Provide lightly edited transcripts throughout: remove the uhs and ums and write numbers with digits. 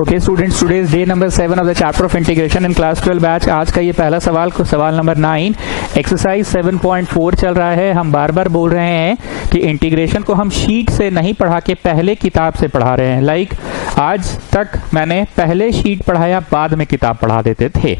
Okay students, today is day number 7 of the chapter of integration in class 12 batch. आज का ये पहला सवाल नंबर 9 एक्सरसाइज 7.4 चल रहा है। हम बार बार बोल रहे हैं कि इंटीग्रेशन को हम शीट से नहीं पढ़ा के पहले किताब से पढ़ा रहे हैं। लाइक आज तक मैंने पहले शीट पढ़ाया, बाद में किताब पढ़ा देते थे,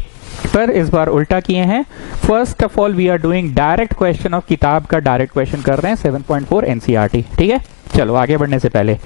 पर इस बार उल्टा किए हैं। First of all we are doing direct question of किताब का डायरेक्ट क्वेश्चन कर रहे हैं 7.4 एनसीईआरटी। ठीक है, चलो आगे बढ़ने से पहले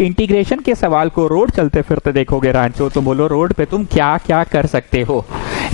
इंटीग्रेशन के सवाल को रोड चलते फिरते देखोगे रांचो, तो बोलो रोड पे तुम क्या क्या कर सकते हो।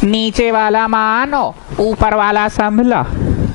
नीचे वाला मानो, ऊपर वाला संभला।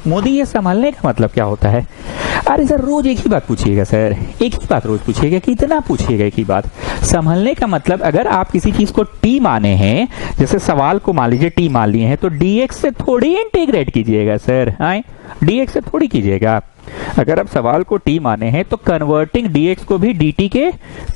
मोदी, ये संभलने का मतलब क्या होता है? अरे सर रोज एक ही बात पूछिएगा सर, एक ही बात रोज पूछिएगा, कितना पूछिएगा एक ही बात। संभलने का मतलब अगर आप किसी चीज को टी माने हैं, जैसे सवाल को मान लीजिए टी मान लिए हैं, तो डीएक्स से थोड़ी इंटीग्रेट कीजिएगा सर, डीएक्स से थोड़ी कीजिएगा। अगर आप सवाल को टी माने हैं तो कन्वर्टिंग डीएक्स को भी डीटी के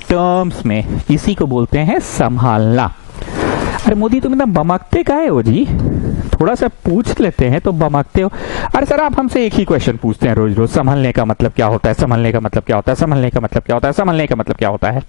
टर्म्स में, इसी को बोलते हैं संभालना। अरे मोदी तुम इतना बमकते काहे हो जी? थोड़ा सा पूछ लेते हैं तो बमकते हो। अरे सर आप हमसे एक ही क्वेश्चन पूछते हैं रोज रोज, संभलने का मतलब क्या होता है, संभलने का मतलब क्या होता है, संभलने का मतलब क्या होता है, संभलने का मतलब क्या होता है।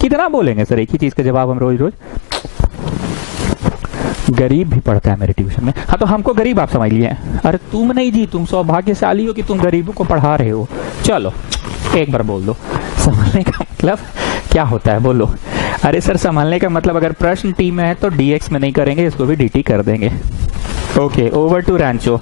कितना बोलेंगे सर एक ही चीज का जवाब हम रोज रोज? गरीब भी पढ़ता है मेरे ट्यूशन में। हाँ तो हमको गरीब आप समझ लिए। अरे तुम नहीं जी, तुम सौभाग्यशाली हो कि तुम गरीबों को पढ़ा रहे हो। चलो एक बार बोल दो, संभलने का मतलब क्या होता है बोलो। अरे सर संभलने का मतलब अगर प्रश्न टी में है तो डीएक्स में नहीं करेंगे, इसको भी डीटी कर देंगे। Okay, over to Rancho.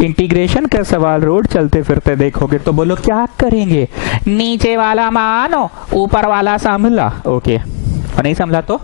Integration का सवाल रोड चलते फिरते देखोगे तो बोलो क्या करेंगे। नीचे वाला मानो, ऊपर वाला संभला। ओके, और नहीं समझा तो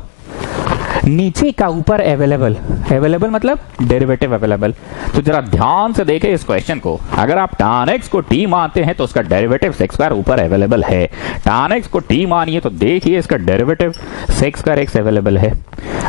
नीचे का ऊपर अवेलेबल, अवेलेबल मतलब डेरिवेटिव अवेलेबल। तो जरा ध्यान से देखें इस क्वेश्चन को। अगर आप tan x को t मानते हैं तो उसका डेरिवेटिव sec स्क्वायर ऊपर अवेलेबल है। tan x को t मानिए तो देखिए इसका derivative sec square x available है।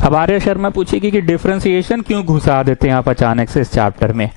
अब आर्य शर्मा पूछेगी कि डिफरेंशिएशन क्यों घुसा देते हैं आप अचानक से इस चैप्टर में।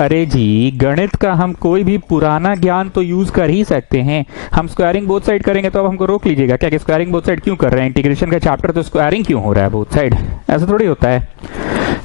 अरे जी, गणित का हम कोई भी पुराना ज्ञान तो यूज कर ही सकते हैं। हम स्क्वायरिंग बोथ साइड करेंगे तो अब हमको रोक लीजिएगा क्या कि स्क्वायरिंग बोथ साइड क्यों कर रहे हैं? इंटीग्रेशन का चैप्टर तो स्क्वायरिंग क्यों हो रहा है बोथ साइड? ऐसा थोड़ी होता है।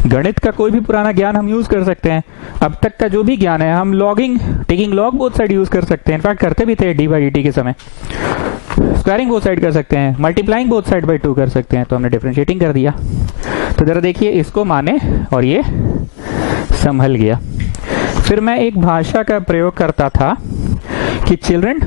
गणित का कोई भी पुराना ज्ञान हम यूज कर सकते हैं। अब तक का जो भी ज्ञान है हम logging, taking log both side use कर सकते हैं। इनफैक्ट करते भी थे डी बाई डी के समय। स्क्वायरिंग बोथ साइड कर सकते हैं, मल्टीप्लाइंग बोथ साइड बाई 2 कर सकते हैं। तो हमने डिफरेंशिएटिंग कर दिया। तो जरा देखिए इसको माने और ये संभल गया। फिर मैं एक भाषा का प्रयोग करता था कि children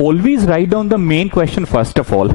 always write down the main question first of all.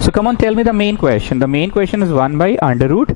So come on, tell me the main question. The main question is 1 by under root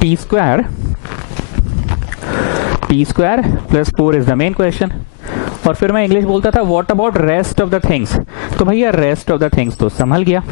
t square plus 4 is the main question. और फिर मैं English बोलता था what about rest of the things. तो भैया rest of the things तो संभल गया।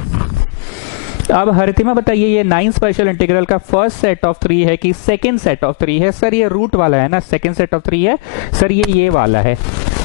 अब हरितिमा बताइए ये 9 स्पेशल इंटीग्रल का फर्स्ट सेट ऑफ 3 है कि सेकंड सेट ऑफ 3 है? सर ये रूट वाला है ना, सेकंड सेट ऑफ 3 है सर, ये वाला है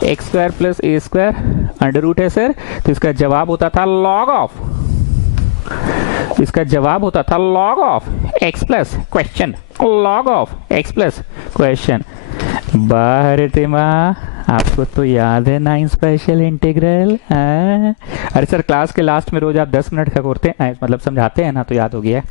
एक्स स्क्वायर प्लस ए स्क्वायर अंडर रूट है सर। तो इसका जवाब होता था लॉग ऑफ, इसका जवाब होता था log of x plus question, log of x plus question. Haritima आपको तो याद है 9 स्पेशल इंटीग्रल? अरे सर क्लास के लास्ट में रोज आप 10 मिनट का करते हैं, मतलब समझाते हैं ना, तो याद हो गया।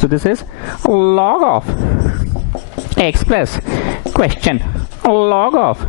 सो this is log of x plus question, log of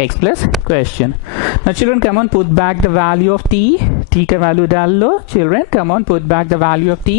x plus question. Now children come on put back the value of t का वैल्यू डाल लो। children come on put back the value of t।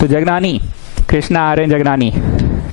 तो जगनानी कृष्णा आ रहे हैं, जगनानी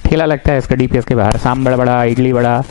ठेला लगता है इसका DPS के बाहर, सांभर बड़ा इडली बड़ा।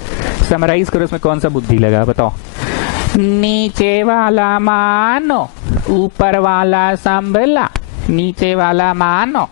समराइज करो इसमें कौन सा बुद्धि लगा बताओ। नीचे वाला मानो, ऊपर वाला संभला। नीचे वाला मानो,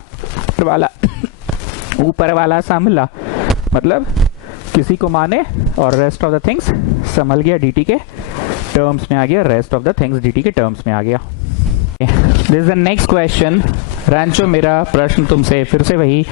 ऊपर वाला संभला मतलब किसी को माने और रेस्ट ऑफ द थिंग्स संभल गया, डीटी के टर्म्स में आ गया। Rest of the things DT के टर्म्स में आ गया। This is the next question. Rancho मेरा प्रश्न तुमसे फिर से वही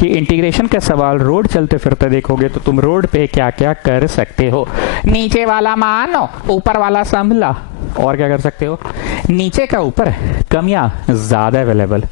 कि इंटीग्रेशन का सवाल रोड चलते फिरते देखोगे तो तुम रोड पे क्या क्या कर सकते हो। नीचे वाला मानो, ऊपर वाला संभला। और क्या कर सकते हो? नीचे का ऊपर कम या ज्यादा अवेलेबल,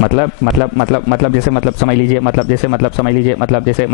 मतलब जैसे मतलब समझ लीजिए, मतलब जैसे मतलब समझ लीजिए, मतलब जैसे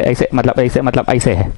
ऐसे, मतलब ऐसे, मतलब ऐसे है।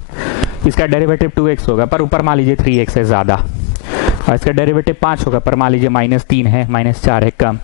इसका डेरिवेटिव 2x होगा पर ऊपर मान लीजिए 3x है ज्यादा, और इसका डेरिवेटिव 5 होगा पर मान लीजिए -3 है, -4 है कम।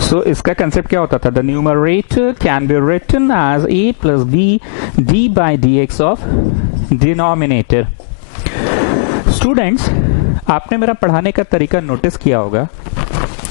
सो इसका कंसेप्ट क्या होता था? The numerator can be written as a plus b d by dx of denominator. Students आपने मेरा पढ़ाने का तरीका नोटिस किया होगा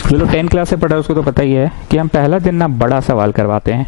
जो लोग 10 क्लास से पढ़ा है उसको तो पता ही है कि हम पहला दिन ना बड़ा सवाल करवाते हैं,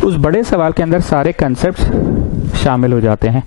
उस बड़े सवाल के अंदर सारे कंसेप्ट शामिल हो जाते हैं।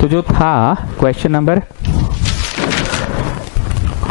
तो जो था क्वेश्चन नंबर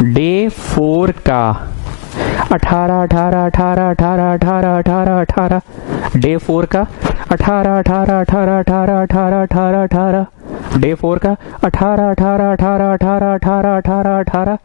डे 4 का 18 डे 4 का 18 डे 4 का 18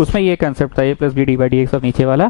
उसमें ये कंसेप्ट था, A plus B D by D X और नीचे वाला,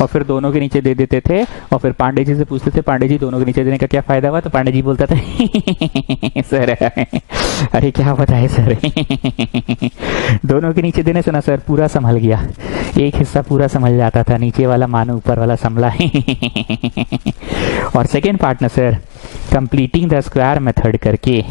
और फिर दोनों के नीचे दे देते थे और फिर पांडे जी से पूछते थे पांडे जी दोनों के नीचे देने का क्या फायदा हुआ, तो पांडे जी बोलता था सर अरे क्या बताए सर दोनों के नीचे देने से ना सर पूरा संभल गया, एक हिस्सा पूरा संभल जाता था, नीचे वाला मानो ऊपर वाला संभला और सेकेंड पार्ट ना sir completing the square method करके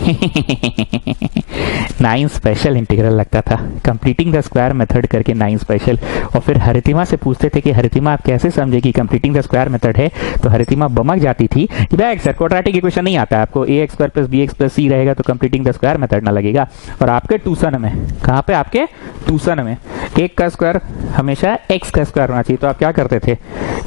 9 स्पेशल इंटीग्रल लगता था, कंप्लीटिंग द स्क्वायर मेथड करके 9 स्पेशल। और फिर हरितिमा से पूछते थे कि हरितिमा आप कैसे समझे कि कंप्लीटिंग द स्क्वायर मेथड है, तो हरितिमा बमक जाती थी कि भाई सर क्वाड्रेटिक इक्वेशन नहीं आता आपको, A X square plus B X plus C रहेगा तो कंप्लीटिंग द स्क्वायर मेथड ना लगेगा। और आपके ट्यूशन में, कहाँ पे आपके ट्यूशन में, एक का स्क्वायर हमेशा एक्स का स्क्वायर होना चाहिए, तो आप क्या करते थे,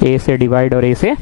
ए से डिवाइड और ए से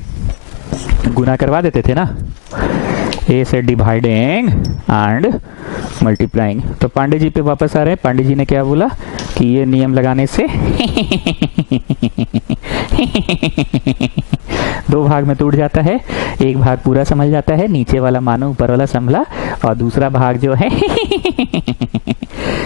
गुना करवा देते थे ना, ए से डिवाइडिंग एंड मल्टीप्लाइंग। तो पांडे जी पे वापस आ रहे हैं, पांडे जी ने क्या बोला कि ये नियम लगाने से 2 भाग में टूट जाता है, एक भाग पूरा समझ जाता है, नीचे वाला मानो ऊपर वाला संभला, और दूसरा भाग जो है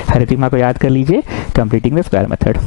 हरितिमा को याद कर लीजिए, completing the square method.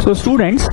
So students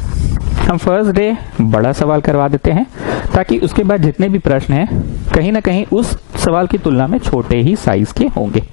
हम फर्स्ट डे बड़ा सवाल करवा देते हैं ताकि उसके बाद जितने भी प्रश्न हैं कहीं ना कहीं उस सवाल की तुलना में छोटे ही साइज के होंगे।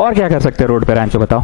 और क्या कर सकते हैं रोड पे रांचो बताओ,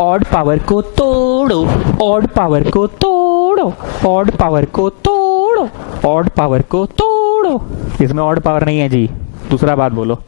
ऑड पावर को तोड़ो, ऑड पावर को तोड़ो, ऑड पावर को तोड़ो, ऑड पावर को तोड़ो। इसमें ऑड पावर नहीं है जी, दूसरा बात बोलो।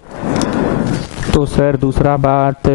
तो सर दूसरा बात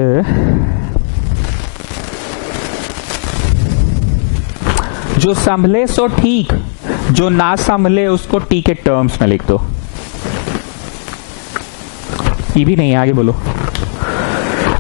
जो संभले सो ठीक, जो ना संभले उसको टी के टर्म्स में लिख दो। ये भी नहीं है, आगे बोलो।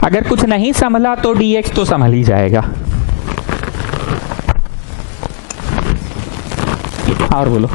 अगर कुछ नहीं संभला तो dx तो संभल ही जाएगा। और बोलो,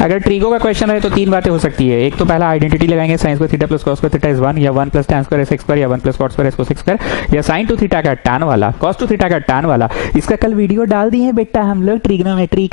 अगर ट्रीगो का क्वेश्चन है तो 3 बातें हो सकती है। एक तो पहला आइडेंटिटी लगाएंगे, sine square theta plus cos square theta is 1, या 1 plus tan square s square, या 1 plus cot square s cos square, या साइन टू थीटा का tan वाला, कॉस टू थीटा का tan वाला। इसका कल वीडियो डाल दिए हैं बेटा हम लोग, ट्रिग्नोमेट्री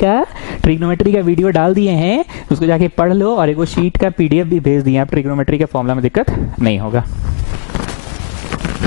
का वीडियो डाल दिए हैं, उसको जाके पढ़ लो, और एक वो शीट का PDF भी भेज दिए। आप ट्रिग्नोमेट्री के फॉर्मूला में दिक्कत नहीं होगा।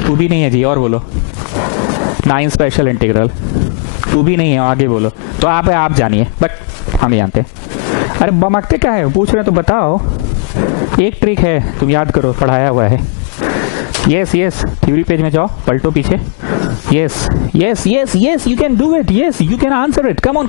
वो भी नहीं है जी, और बोलो। 9 स्पेशल इंटीग्रल, वो भी नहीं है, आगे बोलो। तो आप जानिए, बट हम नहीं जानते। अरे बमकते क्या है, पूछ रहे तो बताओ। एक ट्रिक है, तुम याद करो, पढ़ाया हुआ है। यस थ्योरी पेज में जाओ, पलटो पीछे। Yes you can do it, yes you can answer it, come on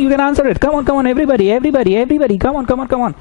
you can answer it, come on everybody, come on.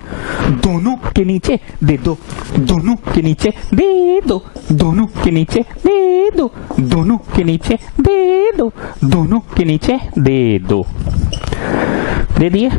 दोनों के नीचे दे दो, दोनों के नीचे दे दो, दोनों के नीचे दे दो, दोनों के नीचे दे दो, दोनों के नीचे दे दो। दे दिए।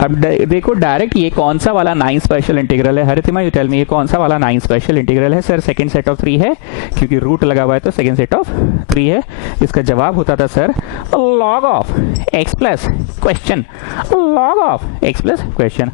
अब देखो डायरेक्ट ये कौन सा वाला 9 स्पेशल इंटीग्रल है, हरितिमा यू टेल मी, ये कौन सा वाला 9 स्पेशल इंटीग्रल है? सर सेकंड सेट ऑफ 3 है, क्योंकि रूट लगा हुआ है तो सेकंड सेट ऑफ 3 है। इसका जवाब होता था sir log of x plus question, log of x plus question.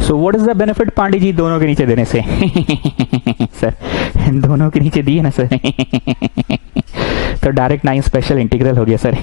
So what is the benefit Pandey ji दोनों के नीचे देने से? सर दोनों के नीचे दिए ना सर तो डायरेक्ट 9 स्पेशल इंटीग्रल हो गया सर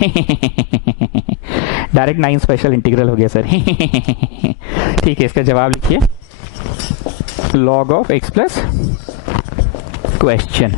डायरेक्ट 9 स्पेशल इंटीग्रल हो गया सर ठीक है, इसका जवाब लिखिए log of x plus question.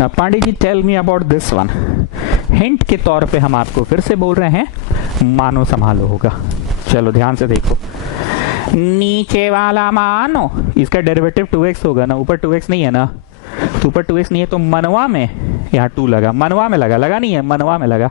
ना Pandey ji tell me about this one. Hint के तौर पे हम आपको फिर से बोल रहे हैं, मानो संभालो होगा। चलो ध्यान से देखो, नीचे वाला मानो, इसका डेरिवेटिव 2x होगा ना, ऊपर 2x नहीं है ना, तो ऊपर 2x नहीं है तो मनवा में यहाँ 2 लगा, मनवा में लगा नहीं है, मनवा में लगा,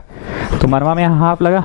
तो मनवा में यहाँ हाफ लगा।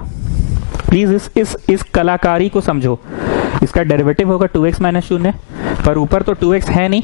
प्लीज इस कलाकारी को समझो। इसका डेरिवेटिव होगा 2x माइनस 0, पर ऊपर तो 2x है नहीं,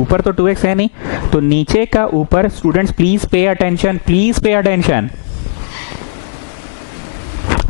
ऊपर तो 2x है नहीं, तो नीचे का ऊपर। Students please pay attention, please pay attention,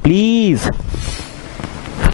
please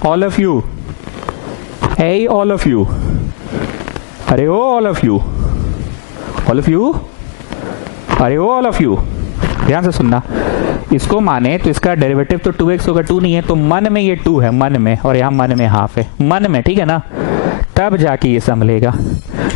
all of you, hey all of you, अरे ओ all of you, all of you, अरे ओ all of you, ध्यान से सुनना। इसको माने तो इसका डेरिवेटिव तो 2x होगा, 2 नहीं है तो मन में ये 2 है, मन में, और यहाँ मन में हाफ है, मन में, ठीक है ना, तब जाके ये संभलेगा।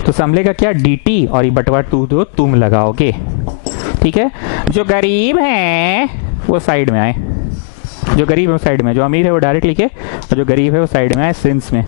तो संभलेगा क्या, dt और ये बटवा 2 दो तुम लगाओगे, ठीक है। जो गरीब है वो साइड में आए, जो गरीब है वो साइड में, जो अमीर है वो डायरेक्ट लिखे, और जो गरीब है वो साइड में आए सिंस में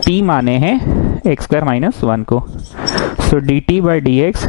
t माने हैं x² - 1 को। सो dt by D x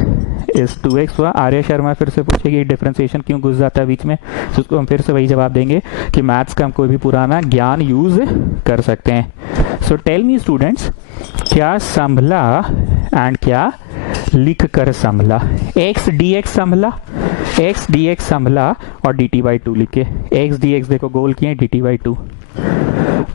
is 2x हुआ। आर्य शर्मा फिर से पूछेगी डिफरेंशिएशन क्यों घुस जाता है बीच में, तो उसको हम फिर से वही जवाब देंगे कि मैथ्स का हम कोई भी पुराना ज्ञान यूज कर सकते हैं। सो टेल मी स्टूडेंट्स, क्या संभला एंड क्या लिख कर संभला, x dx संभला, x dx संभला और dt बाई 2 लिखे, x dx देखो गोल किए dt बाई 2।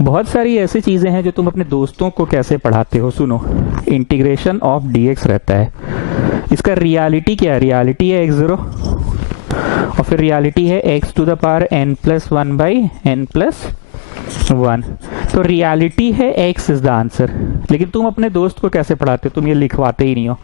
बहुत सारी ऐसी चीजें हैं जो तुम अपने दोस्तों को कैसे पढ़ाते हो, सुनो, इंटीग्रेशन ऑफ dx रहता है, इसका रियलिटी क्या है, रियलिटी है x0 और फिर रियलिटी है x to the power n+1 by n+1, तो रियलिटी है x इज द आंसर। लेकिन तुम अपने दोस्त को कैसे पढ़ाते हो, तुम ये लिखवाते ही नहीं हो,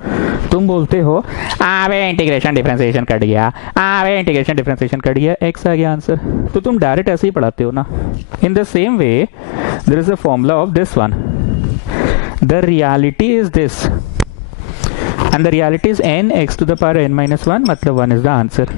तुम बोलते हो आवे इंटीग्रेशन डिफरेंशिएशन कट गया, आवे इंटीग्रेशन डिफरेंशिएशन कट गया, x आ गया आंसर, तो तुम डायरेक्ट ऐसे ही पढ़ाते हो ना। In the same way there is a formula of this one, the reality is this and the reality is n x to the power n-1, मतलब 1 is the answer.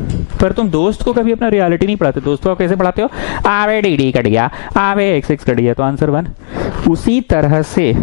पर तुम दोस्त को कभी अपना रियलिटी नहीं पढ़ाते, दोस्तों को कैसे पढ़ाते हो, आवे dd कट गया, आवे x कट गया, तो आंसर 1। उसी तरह से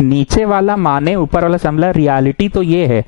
नीचे वाला माने ऊपर वाला संभला, रियलिटी तो ये है,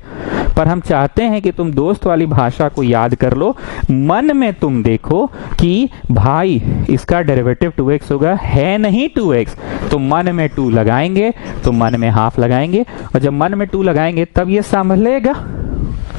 पर हम चाहते हैं कि तुम दोस्त वाली भाषा को याद कर लो, मन में तुम देखो कि भाई इसका डेरिवेटिव 2x होगा, है नहीं 2x, तो मन में 2 लगाएंगे, तो मन में हाफ लगाएंगे, और जब मन में 2 लगाएंगे तब ये संभलेगा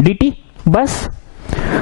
dt, बस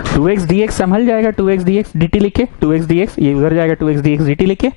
2x dx संभल जाएगा, 2x dx dt लिखे, 2x dx ये उधर जाएगा, 2x dx dt लिखे,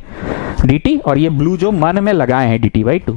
dt और ये ब्लू जो मन में लगाए हैं dt बाई 2।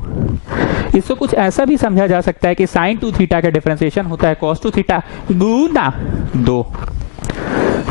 इसको कुछ ऐसा भी समझा जा सकता है कि sin 2 थीटा का डिफरेंशिएशन होता है cos 2 थीटा गुना 2,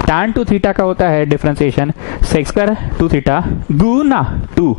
tan 2 थीटा का होता है डिफरेंशिएशन sec² 2 थीटा गुना 2।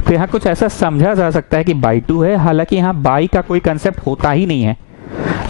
तो यहाँ कुछ ऐसा समझा जा सकता है कि बाई 2 है, हालांकि यहाँ बाई का कोई कंसेप्ट होता ही नहीं है,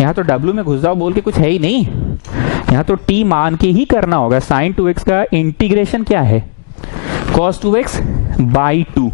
यहाँ तो w में घुस जाओ बोल के कुछ है ही नहीं, यहाँ तो t मान के ही करना होगा। sin 2x का इंटीग्रेशन क्या है, cos 2x बाई 2,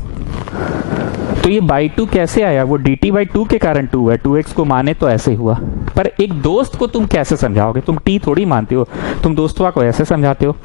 तो ये बाई 2 कैसे आया, वो dt बाई 2 के कारण 2 है, 2x को माने तो ऐसे हुआ। पर एक दोस्त को तुम कैसे समझाओगे, तुम t थोड़ी मानते हो, तुम दोस्तों को ऐसे समझाते हो।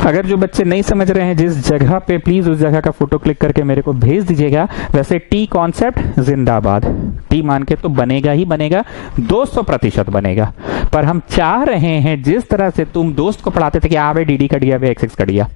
अगर जो बच्चे नहीं समझ रहे हैं जिस जगह पे, प्लीज उस जगह का फोटो क्लिक करके मेरे को भेज दीजिएगा। वैसे टी कॉन्सेप्ट जिंदाबाद, टी मान के तो बनेगा ही बनेगा, 200% बनेगा। पर हम चाह रहे हैं जिस तरह से तुम दोस्त को पढ़ाते थे कि आवे डी डी कट गया, वे एक्स कट गया,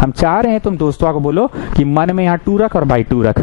हम चाह रहे हैं तुम दोस्तों को बोलो कि मन में यहाँ 2 रख और बाई 2 रख,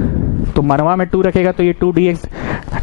तो मनवा में 2 रखेगा तो ये 2 dx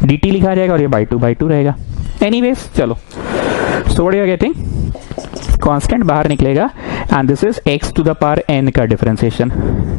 dt लिखा जाएगा और ये बाई 2 रहेगा। एनीवेज चलो, so what you are getting, constant बाहर निकलेगा and this is x to the power n का डिफरेंशिएशन।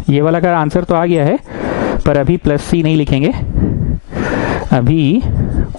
ये वाला का आंसर तो आ गया है, पर अभी प्लस सी नहीं लिखेंगे, अभी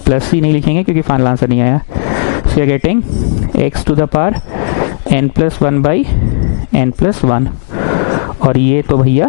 प्लस सी नहीं लिखेंगे क्योंकि फाइनल आंसर नहीं आया। So you are getting x to the power n+1 by n+1, और ये तो भैया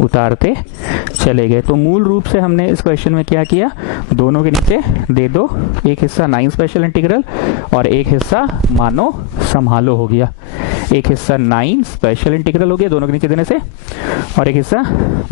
उतारते चले गए। तो मूल रूप से हमने इस क्वेश्चन में क्या किया, दोनों के नीचे दे दो, एक हिस्सा 9 स्पेशल इंटीग्रल और एक हिस्सा मानो संभालो हो गया। एक हिस्सा 9 स्पेशल इंटीग्रल हो गया दोनों के नीचे देने से, और एक हिस्सा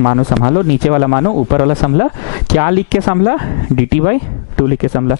मानो संभालो, नीचे वाला मानो ऊपर वाला संभला। क्या लिख के संभला, dt बाई 2 लिख के संभला।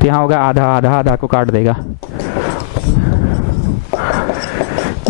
तो यहाँ होगा आधा आधा आधा को काट देगा,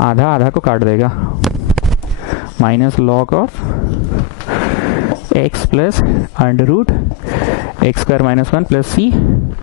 आधा आधा को काट देगा, minus log of x plus under root x² - 1 plus c।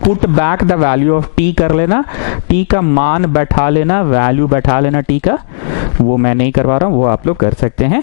Put back the value of t कर लेना, t का मान बैठा लेना, वैल्यू बैठा लेना t का, वो मैं नहीं करवा रहा हूँ, वो आप लोग कर सकते हैं।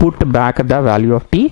Put back the value of t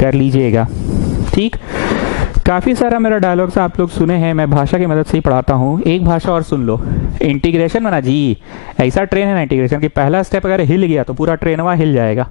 कर लीजिएगा, ठीक। काफ़ी सारा मेरा डायलॉग्स आप लोग सुने हैं, मैं भाषा की मदद से ही पढ़ाता हूँ। एक भाषा और सुन लो, इंटीग्रेशन बना जी, ऐसा ट्रेन है ना इंटीग्रेशन कि पहला स्टेप अगर हिल गया तो पूरा ट्रेनवा हिल जाएगा,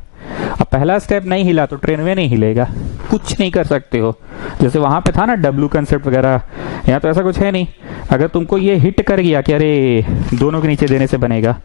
अब पहला स्टेप नहीं हिला तो ट्रेनवे नहीं हिलेगा, कुछ नहीं कर सकते हो। जैसे वहां पे था ना डब्लू कंसेप्ट वगैरह, यहाँ तो ऐसा कुछ है नहीं। अगर तुमको ये हिट कर गया कि अरे दोनों के नीचे देने से बनेगा,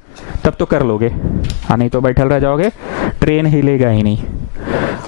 तब तो कर लोगे, हाँ नहीं तो बैठल रह जाओगे, ट्रेन हिलेगा ही नहीं।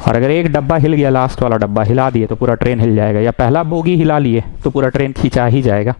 और अगर एक डब्बा हिल गया, लास्ट वाला डब्बा हिला दिए तो पूरा ट्रेन हिल जाएगा, या पहला बोगी हिला लिए तो पूरा ट्रेन खींचा ही जाएगा।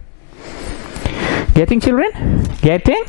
Getting children, getting?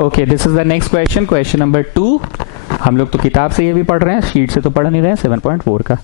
Okay, this is the next question, question number 2। हम लोग तो किताब से ये भी पढ़ रहे हैं, शीट से तो पढ़ नहीं रहे हैं। 7.4 का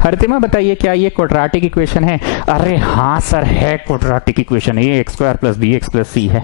हरितिमा बताइए क्या ये क्वाड्रेटिक इक्वेशन है? अरे हाँ सर है, quadratic equation ax² + bx + c है।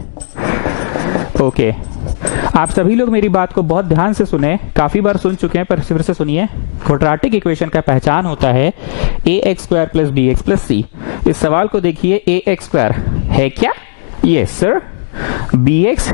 ओके, आप सभी लोग मेरी बात को बहुत ध्यान से सुने, काफी बार सुन चुके हैं पर फिर से सुनिए। क्वाड्रेटिक इक्वेशन का पहचान होता है ax² + bx + c। इस सवाल को देखिए, ax² है क्या? Yes sir. bx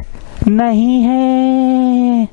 नहीं है।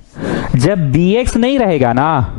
जब bx नहीं रहेगा ना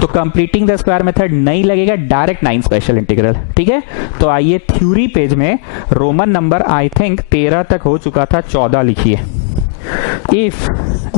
तो कंप्लीटिंग द स्क्वायर मेथड नहीं लगेगा, डायरेक्ट 9 स्पेशल इंटीग्रल। ठीक है, तो आइए थ्योरी पेज में रोमन नंबर आई थिंक 13 तक हो चुका था, 14 लिखिए। इफ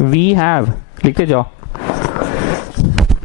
वी हैव, लिखते जाओ,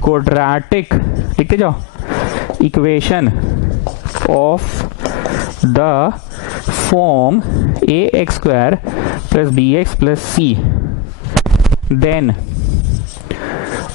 क्वाड्रेटिक, लिखते जाओ, equation of the form ax² + bx + c, then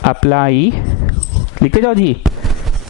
apply, लिखते जाओ जी,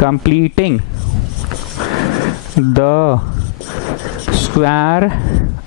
completing the square,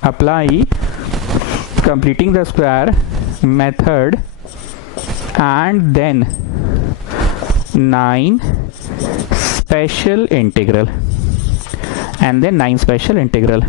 apply completing the square method and then 9 special integral and then 9 special integral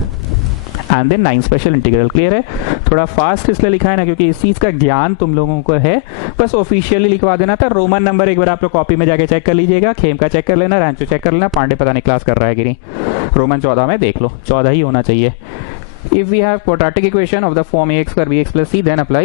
and then 9 special integral। Clear है? थोड़ा fast इसलिए लिखा है ना क्योंकि इस चीज का ज्ञान तुम लोगों को है, बस ऑफिशियली लिखवा देना था। रोमन नंबर एक बार आप लोग कॉपी में जाके चेक कर लीजिएगा, खेम का चेक कर लेना, रांचो चेक कर लेना, पांडे पता नहीं क्लास कर रहा है कि नहीं। रोमन 14 में देख लो, 14 ही होना चाहिए। If we have quadratic equation of the form ax² bx + c, then apply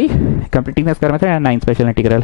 completing the square method and 9 special integral।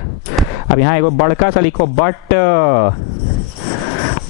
अब यहाँ एक बड़का सा लिखो बट,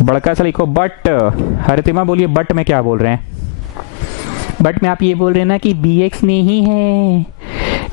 बड़का सा लिखो बट। हरितिमा बोलिए बट में क्या बोल रहे हैं? बट में आप ये बोल रहे हैं ना कि bx नहीं है,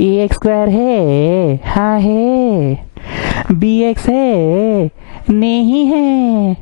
ax² है, हाँ है, bx है, नहीं है,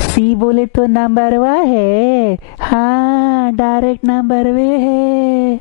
c बोले तो नंबर वा है, हाँ डायरेक्ट नंबर वे है,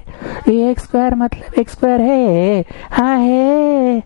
ax² मतलब x² है, हाँ है,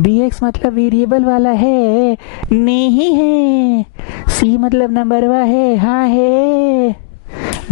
bx मतलब वेरिएबल वाला है, नहीं है, c मतलब नंबर वा है, हाँ है।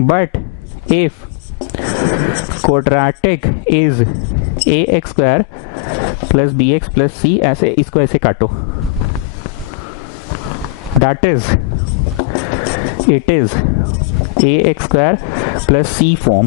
But if quadratic is ax² + bx + c, ऐसे इसको ऐसे काटो, that is it is ax² + c form,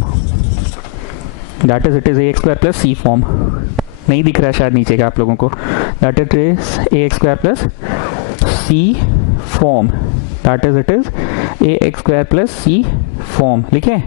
that is it is ax² + c form। नहीं दिख रहा शायद नीचे का आप लोगों को, that it is ax² + c form, that is it is ax² + c form। लिखे?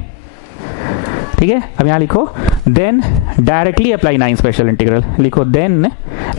ठीक है, अब यहां लिखो then directly apply 9 special integral. लिखो देन,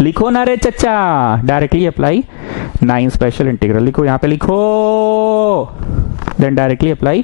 लिखो ना रे चच्चा, डायरेक्टली अप्लाई 9 स्पेशल इंटीग्रल। लिखो यहां पे, लिखो then directly apply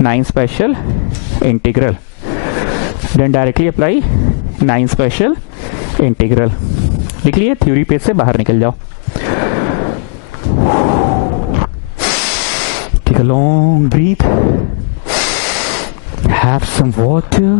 9 special integral, then directly apply 9 special integral. लिख लिए? थ्योरी पेज से बाहर निकल जाओ, take a long breath, have some water,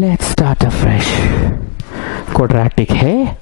let's start afresh। Quadratic है?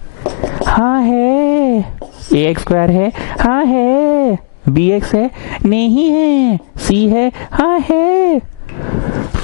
हाँ है। ax² है? हाँ है। bx है? नहीं है। c है? हाँ है।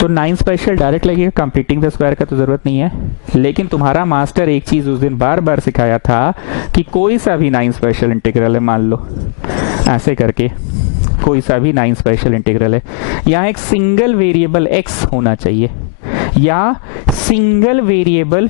तो 9 स्पेशल डायरेक्ट लगेगा, कंप्लीटिंग द स्क्वायर का तो जरूरत नहीं है। लेकिन तुम्हारा मास्टर एक चीज उस दिन बार बार सिखाया था कि कोई सा भी 9 स्पेशल इंटीग्रल है, मान लो ऐसे करके कोई सा भी 9 स्पेशल इंटीग्रल है, यहाँ एक सिंगल वेरिएबल x होना चाहिए या सिंगल वेरिएबल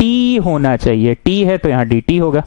t होना चाहिए। t है तो यहाँ dt होगा।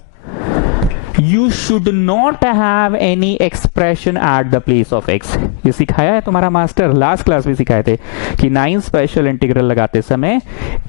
You should not have any expression at the place of x। ये सिखाया है तुम्हारा मास्टर, लास्ट क्लास में सिखाए थे कि 9 स्पेशल इंटीग्रल लगाते समय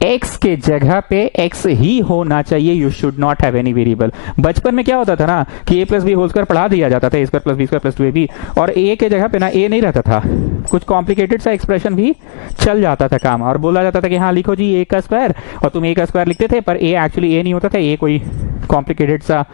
x के जगह पे x ही होना चाहिए। You should not have any variable। बचपन में क्या होता था ना कि a + b होल स्क्वायर पढ़ा दिया जाता था, a² + b² + 2ab, और a के जगह पे ना a नहीं रहता था, कुछ कॉम्प्लिकेटेड सा एक्सप्रेशन भी चल जाता था काम, और बोला जाता था कि हाँ लिखो जी a का स्क्वायर, और तुम a का स्क्वायर लिखते थे पर a एक्चुअली a नहीं होता था, a कोई कॉम्प्लिकेटेड सा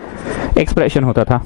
एक्सप्रेशन होता था।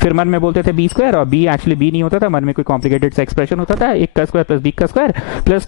फिर मन में बोलते थे b² और b एक्चुअली b नहीं होता था, मन में कोई कॉम्प्लिकेटेड सा एक्सप्रेशन होता था, 1 का स्क्वायर + b का स्क्वायर +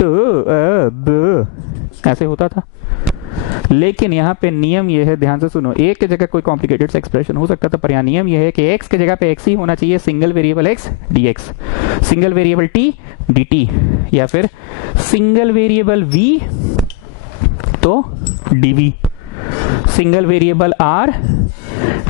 2ab ऐसे होता था। लेकिन यहाँ पे नियम ये है, ध्यान से सुनो, एक की जगह कोई कॉम्प्लिकेटेड सा एक्सप्रेशन हो सकता था, पर यहाँ नियम ये है कि x की जगह पे x ही होना चाहिए, single variable x dx, single variable t dt, या फिर सिंगल वेरिएबल v तो dv, सिंगल वेरिएबल r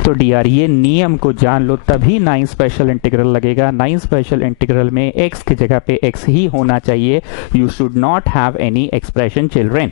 तो dr। ये नियम को जान लो, तभी 9 स्पेशल इंटीग्रल लगेगा। 9 स्पेशल इंटीग्रल में x की जगह पे x ही होना चाहिए। You should not have any expression children,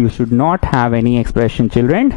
you should not have any expression children,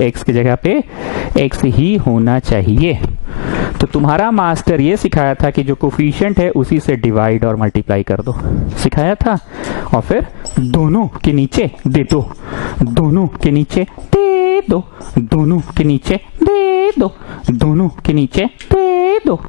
x की जगह पे x ही होना चाहिए। तो तुम्हारा मास्टर ये सिखाया था कि जो कोफिशिएंट है उसी से डिवाइड और मल्टीप्लाई कर दो, सिखाया था, और फिर दोनों के नीचे दे दो, दोनों के नीचे दे दो, दोनों के नीचे दे दो, दोनों के नीचे दे दो,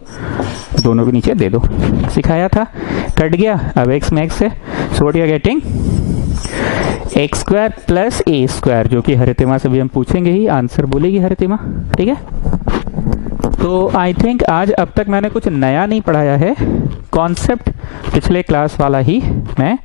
दोनों के नीचे दे दो, सिखाया था। कट गया, अब x में x है, so what you are getting x square plus A square, जो कि हरितिमा से भी हम पूछेंगे ही, आंसर बोलेगी हरितिमा, ठीक है। तो आई थिंक आज अब तक मैंने कुछ नया नहीं पढ़ाया है, कॉन्सेप्ट पिछले क्लास वाला ही मैं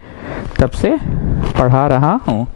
तब से पढ़ा रहा हूँ,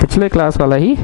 पिछले क्लास वाला ही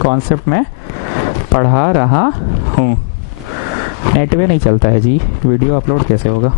कॉन्सेप्ट में पढ़ा रहा हूँ। नेटवे नहीं चलता है जी, वीडियो अपलोड कैसे होगा।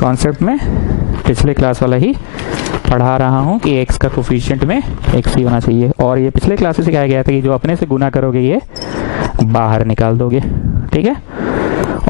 कॉन्सेप्ट में पिछले क्लास वाला ही पढ़ा रहा हूँ कि x का कोफिशिएंट में x ही होना चाहिए, और ये पिछले क्लास से सिखाया गया था कि जो अपने से गुना करोगे ये बाहर निकाल दोगे, ठीक है।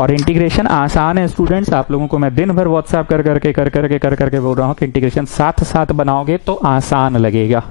और इंटीग्रेशन आसान है स्टूडेंट्स, आप लोगों को मैं दिन भर व्हाट्सएप कर करके बोल रहा हूँ कि इंटीग्रेशन साथ साथ बनाओगे तो आसान लगेगा।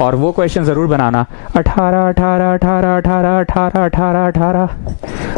और वो क्वेश्चन जरूर बनाना, 18 18 18 18 18 18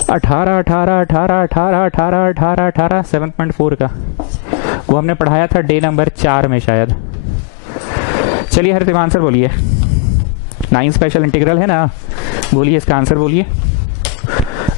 18 18 18 18 18 18 18 18 7.4 का, वो हमने पढ़ाया था डे नंबर 4 में शायद। चलिए हरितिमा आंसर बोलिए, 9 स्पेशल इंटीग्रल है ना, बोलिए इसका आंसर बोलिए।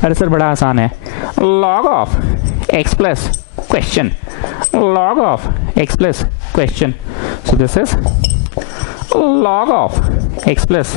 अरे सर बड़ा आसान है, log of x plus question, log of x plus question, so this is log of x plus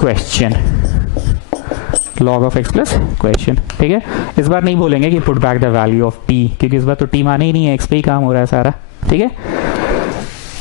question, log of x plus question, ठीक है। इस बार नहीं बोलेंगे कि put back the value of t, क्योंकि इस बार तो t माने ही नहीं है, x पे ही काम हो रहा है सारा, ठीक है।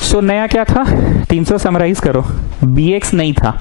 सो नया क्या था, 300 समराइज करो। bx नहीं था,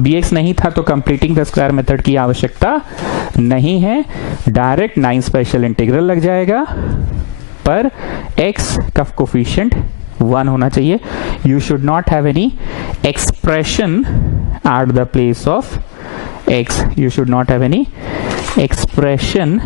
bx नहीं था तो कंप्लीटिंग द स्क्वायर मेथड की आवश्यकता नहीं है, डायरेक्ट 9 स्पेशल इंटीग्रल लग जाएगा, पर x का कोफिशिएंट 1 होना चाहिए। You should not have any expression at the place of x, you should not have any expression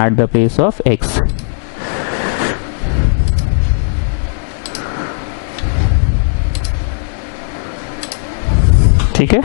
at the place of x। ठीक है,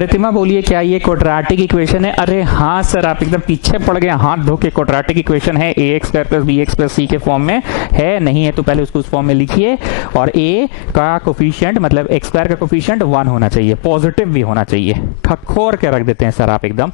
रितिमा बोलिए क्या ये क्वाड्रेटिक इक्वेशन है? अरे हाँ सर, आप एकदम पीछे पड़ गए, हाथ धो के। क्वाड्रेटिक इक्वेशन है, A X square plus B X plus C के फॉर्म में है, नहीं है तो पहले उसको उस फॉर्म में लिखिए। और ए का कोफिशिएंट मतलब एक्स स्क्वायर का कोफिशिएंट 1 होना चाहिए, पॉजिटिव भी होना चाहिए। खखोर के रख देते हैं सर आप एकदम।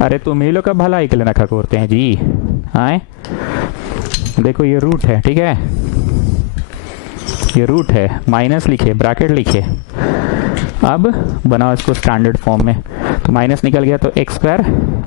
अरे तुम ही लोग का भलाई के लिए ना खखोरते हैं जी। आए देखो ये रूट है, ठीक है, ये रूट है, माइनस लिखे, ब्रैकेट लिखे। अब बनाओ इसको स्टैंडर्ड फॉर्म में, तो माइनस निकल गया तो एक्स स्क्वायर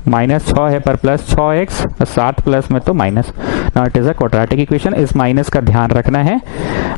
माइनस 6 है पर प्लस 6x, 7 प्लस में तो minus. Now it is a quadratic equation. इस माइनस का ध्यान रखना है,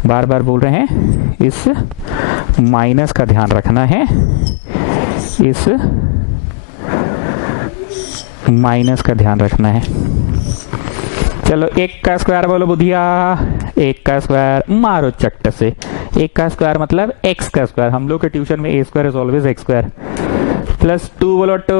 बार बार बोल रहे हैं, इस माइनस का ध्यान रखना है, इस माइनस का ध्यान रखना है। चलो 1 का स्क्वायर बोलो बुधिया, 1 का स्क्वायर मारो चट्ट से। 1 का स्क्वायर मतलब x का स्क्वायर, हम लोग के ट्यूशन में a square is always x square. Plus 2 बोलो, टू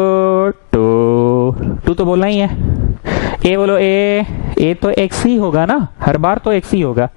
तो बोलना ही है। a बोलो a तो x ही होगा ना, हर बार तो x ही होगा।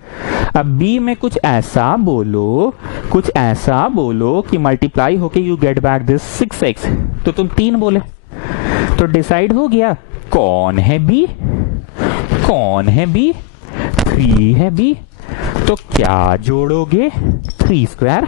अब b में कुछ ऐसा बोलो, कुछ ऐसा बोलो कि मल्टीप्लाई होके you get back this 6x, तो तुम 3 बोले तो डिसाइड हो गया कौन है b, कौन है b, 3 है b। तो क्या जोड़ोगे, 3 स्क्वायर,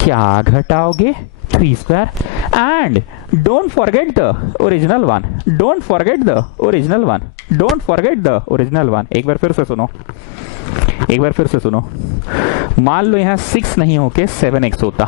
क्या घटाओगे, 3 square. And don't forget the original one, don't forget the original one, don't forget the original one. एक बार फिर से सुनो, एक बार फिर से सुनो। मान लो यहां 6 नहीं होके 7x होता,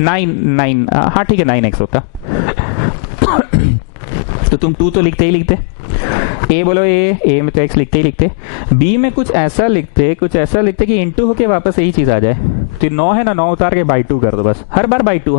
9 हाँ ठीक है 9x होता। तो तुम 2 तो लिखते ही लिखते, ए बोलो ए में तो x लिखते ही लिखते, बी में कुछ ऐसा लिखते कि इंटू होके वापस यही चीज आ जाए। तो 9 है ना, 9 उतार के बाई 2 कर दो बस, हर बार बाई 2,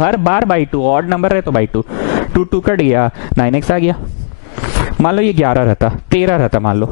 ऑड नंबर है तो बाई 2, 2 कट गया, 9x आ गया। मान लो ये 11 रहता, 13 रहता, मान लो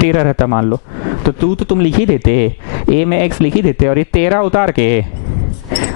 13 रहता मान लो, तो 2 तो तुम लिख ही देते, ए में x लिख ही देते, और ये 13 उतार के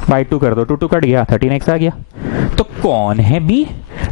बाई 2 कर दो, 2 कट गया, 13x आ गया। तो कौन है बी?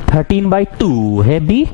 13/2 है बी।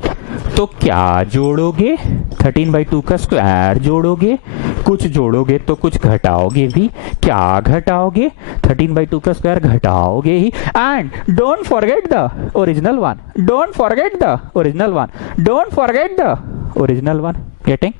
तो क्या जोड़ोगे? 13/2 का स्क्वायर जोड़ोगे, कुछ जोड़ोगे तो कुछ घटाओगे भी। क्या घटाओगे? 13/2 का स्क्वायर घटाओगे ही। And don't forget the original one, don't forget the original one, don't forget the original one. Getting?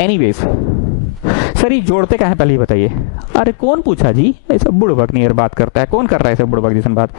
Anyways sir ये जोड़ते कहाँ है पहले ही बताइए। अरे कौन पूछा जी? ऐसा बुड़बक नहीं बात करता है, कौन कर रहा है ऐसा बुड़बक जैसा बात?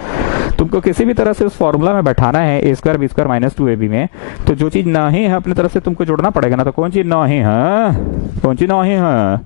तुमको किसी भी तरह से उस फॉर्मूला में बैठाना है a square b square minus 2ab में, तो जो चीज नहीं है अपनी तरफ से तुमको जोड़ना पड़ेगा ना। तो कौन चीज नहीं है? कौन चीज नहीं है?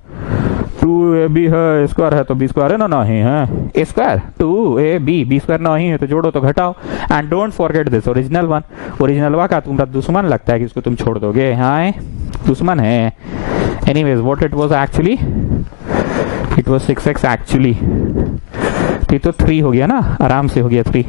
2ab है, स्क्वायर है तो b स्क्वायर है ना, नहीं है a square 2ab, b square नहीं है तो जोड़ो तो घटाओ। And don't forget this original one. Original वा का तुम्हारा दुश्मन लगता है कि इसको तुम छोड़ दोगे? हाँ दुश्मन है। Anyways, what it was actually? It was 6x actually। तो 3 हो गया ना, आराम से हो गया 3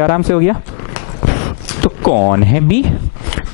आराम से हो गया। तो कौन है बी?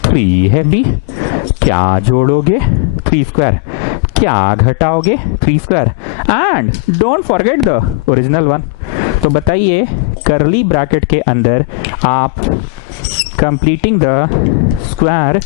3 है बी। क्या जोड़ोगे? 3 स्क्वायर। क्या घटाओगे? 3 square. And don't forget the original one. तो बताइए करली ब्रैकेट के अंदर आप कंप्लीटिंग द स्क्वायर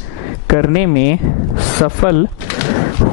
करने में सफल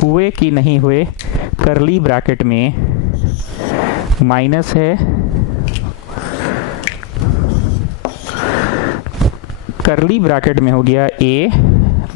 हुए कि नहीं हुए? करली ब्रैकेट में माइनस है, करली ब्रैकेट में हो गया a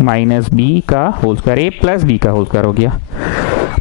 माइनस बी का whole square, a plus b का होल स्क्वायर हो गया।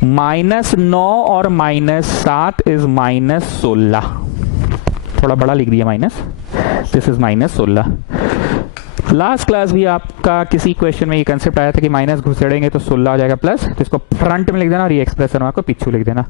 -9 और -7 इज -16। थोड़ा बड़ा लिख दिया minus, this is -16। Last class भी आपका किसी क्वेश्चन में ये कंसेप्ट आया था कि माइनस घुसेड़ेंगे तो 16 आ जाएगा प्लस, तो इसको फ्रंट में लिख देना और ये एक्सप्रेशन आपको पीछे लिख देना।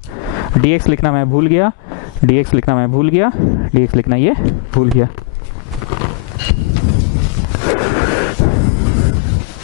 dx लिखना मैं भूल गया, dx लिखना मैं भूल गया, dx लिखना ये भूल गया।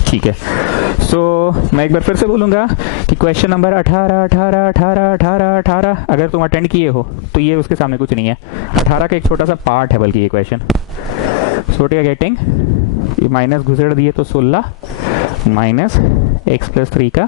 ठीक है, सो मैं एक बार फिर से बोलूंगा कि क्वेश्चन नंबर 18 अगर तुम अटेंड किए हो तो ये उसके सामने कुछ नहीं है। 18 का एक छोटा सा पार्ट है बल्कि ये क्वेश्चन। छोटे गेटिंग ये माइनस घुसेड़ दिए तो 16 माइनस x+3 का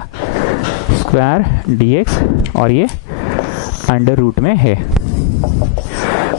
स्क्वायर dx, और ये अंडर रूट में है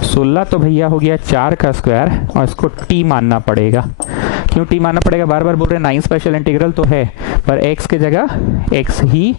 16। तो भैया हो गया 4 का स्क्वायर, और इसको t मानना पड़ेगा। क्यों t मानना पड़ेगा? बार बार बोल रहे हैं 9 स्पेशल इंटीग्रल तो है, पर x के जगह x ही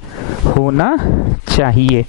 होना चाहिए।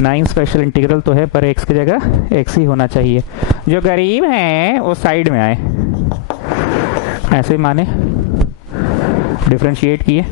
9 स्पेशल इंटीग्रल तो है पर x की जगह x ही होना चाहिए। जो गरीब हैं वो साइड में आए, ऐसे माने डिफरेंशिएट किए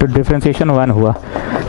तो डिफरेंशिएशन 1 हुआ।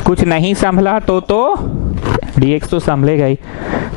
कुछ नहीं संभला तो dx तो संभलेगा ही,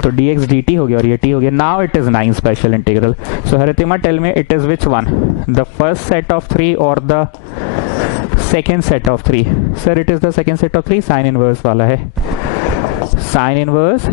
तो dx dt हो गया और ये t हो गया। Now it is 9 special integral. So Haritima tell me it is which one, the first set of 3 और the second set of 3? Sir it is the second set of 3, sine inverse वाला है। Sine inverse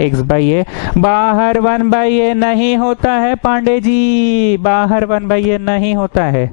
x/a, बाहर 1/a नहीं होता है पांडे जी, बाहर 1/a नहीं होता है।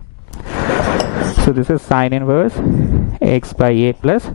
सो this is sine inverse x/a plus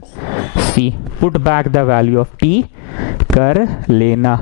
c। Put back the value of t कर लेना।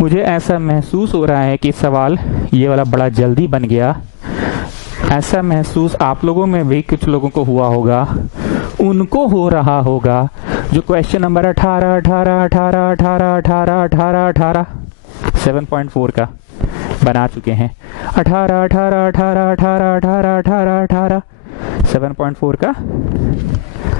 मुझे ऐसा महसूस हो रहा है कि सवाल ये वाला बड़ा जल्दी बन गया। ऐसा महसूस आप लोगों में भी कुछ लोगों को हुआ होगा, उनको हो रहा होगा जो क्वेश्चन नंबर 18 7.4 का बना चुके हैं। 18 7.4 का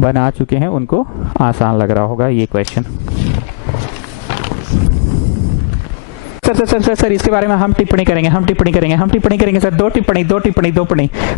बना चुके हैं, उनको आसान लग रहा होगा ये क्वेश्चन। सर इसके बारे में हम टिप्पणी करेंगे सर। दो टिप्पणी।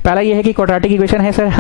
पहला ये है कि क्वाड्रेटिक इक्वेशन है sir,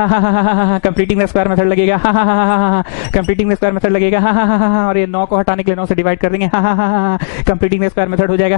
completing the square method लगेगा, कंप्लीटिंग द स्क्वायर मेथड लगेगा, और ये 9 को हटाने के लिए 9 से डिवाइड कर देंगे, कंप्लीटिंग द स्क्वायर मेथड हो जाएगा,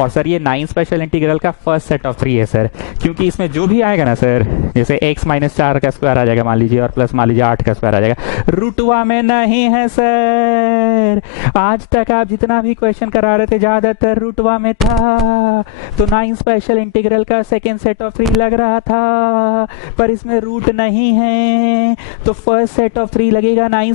और सर ये 9 स्पेशल इंटीग्रल का फर्स्ट सेट ऑफ 3 है सर, क्योंकि इसमें जो भी आएगा ना सर, जैसे x - 4 का स्क्वायर आ जाएगा मान लीजिए, और प्लस मान लीजिए 8 का स्क्वायर आ जाएगा, रूटवा में नहीं है सर। आज तक आप जितना भी क्वेश्चन करा रहे थे जा ज्यादातर रूटवा में था, तो 9 स्पेशल इंटीग्रल का सेकेंड सेट ऑफ 3 लग रहा था, पर इसमें रूट नहीं है, तो फर्स्ट सेट ऑफ 3 लगेगा 9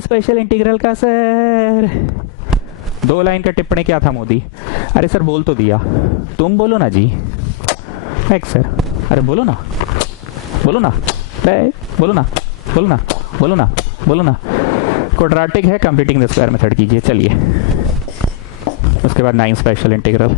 स्पेशल इंटीग्रल का सर। 2 लाइन का टिप्पणी क्या था मोदी? अरे सर बोल तो दिया, तुम बोलो ना जी। एक सर, अरे बोलो ना, बोलो ना, बोलो ना, बोलो ना, बोलो ना, बोलो ना। क्वाड्रेटिक है, कंप्लीटिंग द स्क्वायर मेथड कीजिए। चलिए, उसके बाद 9 स्पेशल इंटीग्रल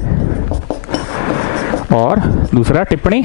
और दूसरा टिप्पणी।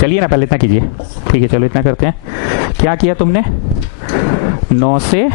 चलिए ना, पहले इतना कीजिए। ठीक है, चलो इतना करते हैं। क्या किया तुमने? 9 से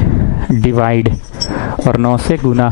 डिवाइड और 9 से गुना,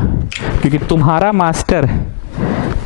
क्योंकि तुम्हारा मास्टर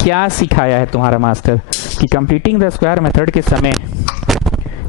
क्या सिखाया है? तुम्हारा मास्टर कि कंप्लीटिंग द स्क्वायर मेथड के समय,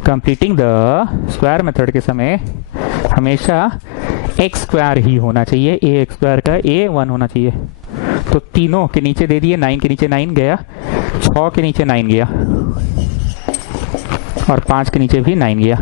कंप्लीटिंग द स्क्वायर मेथड के समय हमेशा एक्स स्क्वायर ही होना चाहिए। ए एक्स स्क्वायर का ए 1 होना चाहिए। तो तीनों के नीचे दे दिए, 9 के नीचे 9 गया, 6 के नीचे 9 गया और 5 के नीचे भी 9 गया,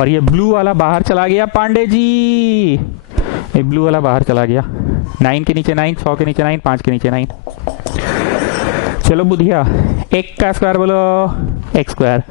और ये ब्लू वाला बाहर चला गया पांडे जी। ये ब्लू वाला बाहर चला गया। 9 के नीचे 9, 6 के नीचे 9, 5 के नीचे 9। चलो बुधिया, एक का स्क्वायर बोलो, x square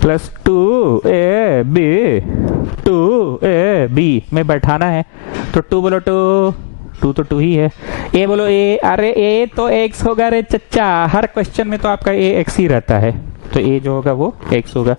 plus 2ab, 2ab में बैठाना है तो 2 बोलो, 2 तो 2 ही है। ए बोलो ए, अरे ए तो एक्स होगा रे चच्चा, हर क्वेश्चन में तो आपका ए एक्स ही रहता है, तो ए जो होगा वो एक्स होगा।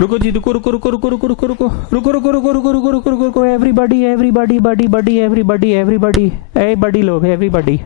रुको जी, रुको रुको रुको रुको रुको रुको रुको रुको रुको रुको रुको रुको रुको रुको रुको, एवरीबॉडी एवरीबॉडी बडी बडी एवरीबॉडी एवरीबॉडी, ए बडी लोग एवरीबॉडी।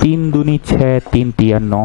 3 दूनी 6, 3 तिया 9,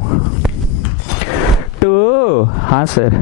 2। हाँ सर,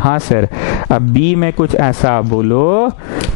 हाँ सर। अब बी में कुछ ऐसा बोलो,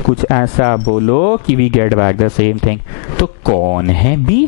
कुछ ऐसा बोलो कि we get back the same thing. तो कौन है बी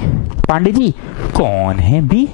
पांडे जी? कौन है बी?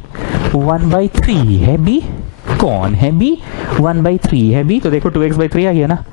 1/3 है बी। कौन है बी? 1/3 है बी। तो देखो 2x/3 आ गया ना,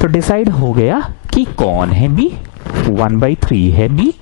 तो डिसाइड हो गया कि कौन है बी? 1/3 है बी।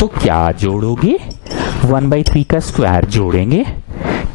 तो क्या जोड़ोगे? 1/3 का स्क्वायर जोड़ेंगे।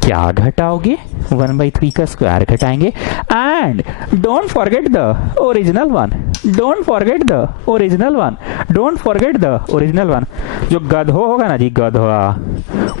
क्या घटाओगे? 1/3 का स्क्वायर घटाएंगे। And don't forget the original one, don't forget the original one, don't forget the original one. जो गधो होगा ना जी, गधवा,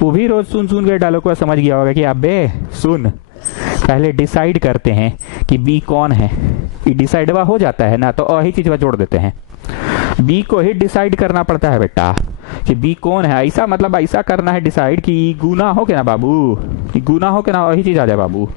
वो भी रोज सुन सुन के डायलॉग को समझ गया होगा कि अबे सुन, पहले डिसाइड करते हैं कि बी कौन है। डिसाइड हो जाता है ना, तो ही चीज जोड़ देते हैं। बी को ही डिसाइड करना पड़ता है बेटा कि बी कौन है। ऐसा मतलब ऐसा करना है डिसाइड कि गुना हो के ना बाबू, गुना हो के ना वही चीज आ जाए बाबू।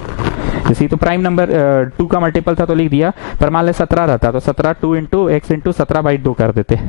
जैसे तो प्राइम नंबर 2 का मल्टीपल था तो लिख दिया, पर मान ले 17 रहता तो 17 2 इंटू x इंटू 17/2 कर देते।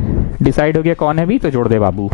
डिसाइड हो गया कौन है बी, तो जोड़ दे बाबू।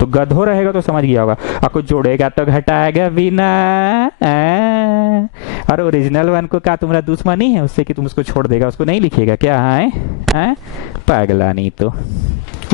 तो गधो रहेगा तो समझ गया होगा, और कुछ जोड़ेगा तो घटाएगा भी ना। और ओरिजिनल वन को क्या तुम्हारा दुश्मनी है उससे कि तुम उसको छोड़ देगा? उसको नहीं लिखेगा क्या? है पागला, नहीं तो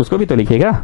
उसको भी तो लिखेगा।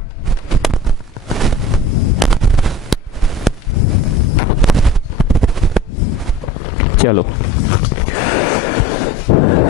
चलो,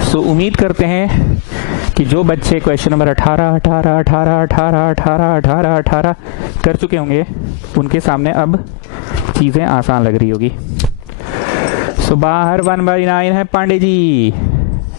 सो उम्मीद करते हैं कि जो बच्चे क्वेश्चन नंबर 18 कर चुके होंगे उनके सामने अब चीजें आसान लग रही होगी। सो बाहर 1/9 है Pandey ji,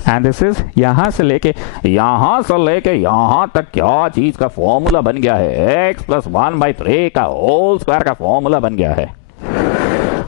and this is यहां से लेके यहां तक क्या चीज का फॉर्मूला बन गया है? x + 1/3 का होल स्क्वायर का फॉर्मूला बन गया है।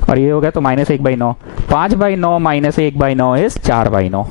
और ये हो गया तो -1/9, 5/9 -1/9 इज 4/9।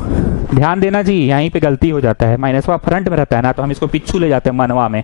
ध्यान देना जी, यहीं पे गलती हो जाता है। माइनसवा फ्रंट में रहता है ना, तो हम इसको पिछू ले जाते हैं मनवा में।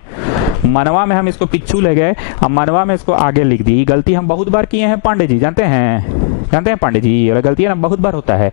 मनवा में हम इसको पिछू ले गए, हम मनवा में इसको आगे लिख दी। गलती हम बहुत बार किए हैं पांडे जी, जानते हैं पांडे जी, और गलती ना बहुत बार होता है।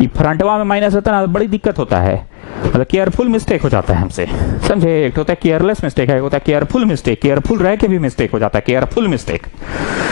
ये फ्रंटवा में माइनस होता है ना, बड़ी दिक्कत होता है, मतलब केयरफुल मिस्टेक हो जाता है हमसे, समझे? एक होता है केयरलेस मिस्टेक, है होता है केयरफुल मिस्टेक। केयरफुल रह के भी मिस्टेक हो जाता है, केयरफुल मिस्टेक।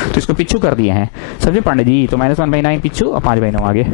तो इसको पिछू कर दिए हैं, समझे पांडे जी? तो -1/9 पिछू और 5/9 आगे,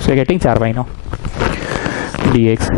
so getting 4/9 dx।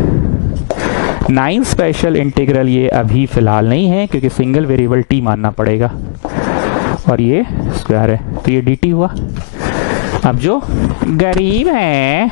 9 special integral ये अभी फिलहाल नहीं है, क्योंकि सिंगल वेरिएबल t मानना पड़ेगा, और ये स्क्वायर है, तो ये dt हुआ। अब जो गरीब है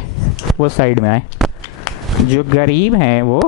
वो साइड में आए, जो गरीब हैं वो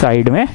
साइड में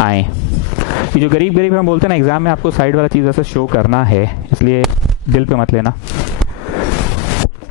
आए। ये जो गरीब हम बोलते हैं ना, एग्जाम में आपको साइड वाला चीज ऐसे शो करना है, इसलिए दिल पे मत लेना।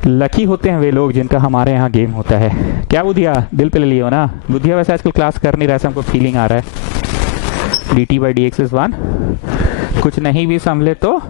लकी होते हैं वे लोग जिनका हमारे यहाँ गेम होता है। क्या बुधिया, दिल पे ले लियो ना? बुधिया वैसे आजकल क्लास कर नहीं रहा है, हमको फीलिंग आ रहा है। dt/dx is 1, कुछ नहीं भी संभले तो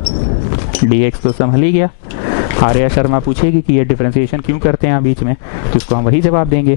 dx तो संभल ही गया। आर्या शर्मा पूछेगी कि ये डिफरेंशिएशन क्यों करते हैं बीच में, तो उसको हम वही जवाब देंगे।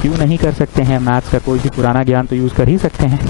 क्यों नहीं कर सकते हैं? मैथ्स का कोई भी पुराना ज्ञान तो यूज कर ही सकते हैं।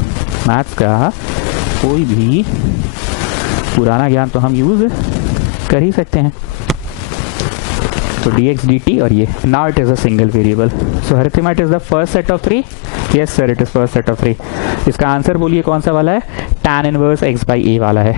मैथ्स का कोई भी पुराना ज्ञान तो हम यूज कर ही सकते हैं। तो dx dt और ये now it is a single variable. So arithmetic it is the first set of 3। Yes sir, it is first set of 3। इसका आंसर बोलिए कौन सा वाला है? tan inverse x by a वाला है,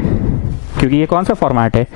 क्योंकि ये कौन सा फॉर्मेट है?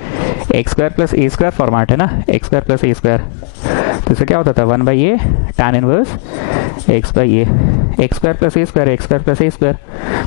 एक्स स्क्वायर प्लस ए स्क्वायर फॉर्मेट है ना, एक्स स्क्वायर प्लस ए स्क्वायर। तो इससे क्या होता था? 1 by A tan inverse X by A, X square plus A square, X square plus A square.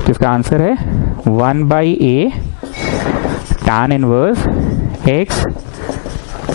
तो इसका आंसर है 1 by A tan inverse X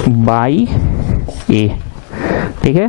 by A. ठीक है,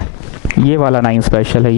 ये वाला 9 स्पेशल है,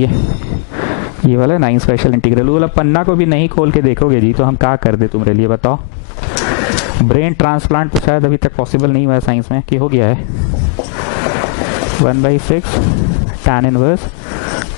ये वाला 9 स्पेशल इंटीग्रल। वो वाला पन्ना को भी नहीं खोल के देखोगे जी तो हम क्या कर दे तुम्हारे लिए, बताओ। ब्रेन ट्रांसप्लांट तो शायद अभी तक पॉसिबल नहीं हुआ है साइंस में, कि हो गया है। 1/6 tan inverse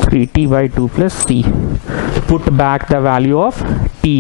3t by 2 plus c. Put back the value of t.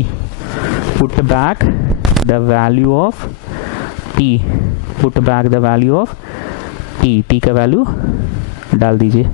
Put back the value of t. Put back the value of t. t का वैल्यू डाल दीजिए।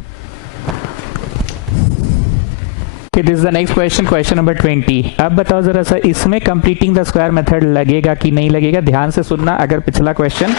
This is the next question, question number 20। अब बताओ जरा सा, इसमें completing the square method लगेगा कि नहीं लगेगा? ध्यान से सुनना। अगर पिछला क्वेश्चन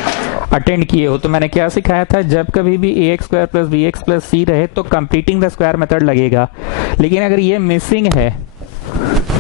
अटेंड किए हो तो मैंने क्या सिखाया था? जब कभी भी ax square plus bx plus c रहे तो कंप्लीटिंग द स्क्वायर मेथड लगेगा। लेकिन अगर ये मिसिंग है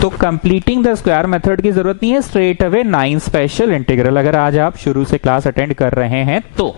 तो कंप्लीटिंग द स्क्वायर मेथड की जरूरत नहीं है, स्ट्रेट अवे 9 स्पेशल इंटीग्रल। अगर आज आप शुरू से क्लास अटेंड कर रहे हैं तो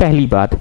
पहली बात।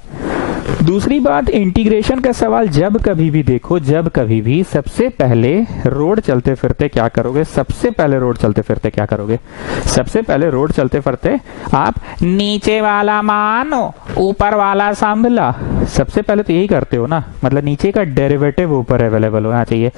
दूसरी बात, इंटीग्रेशन का सवाल जब कभी भी देखो, जब कभी भी सबसे पहले रोड चलते फिरते क्या करोगे? सबसे पहले रोड चलते फिरते क्या करोगे? सबसे पहले रोड चलते फिरते आप नीचे वाला मानो ऊपर वाला संभला, सबसे पहले तो यही करते हो ना। मतलब नीचे का डेरिवेटिव ऊपर अवेलेबल होना चाहिए।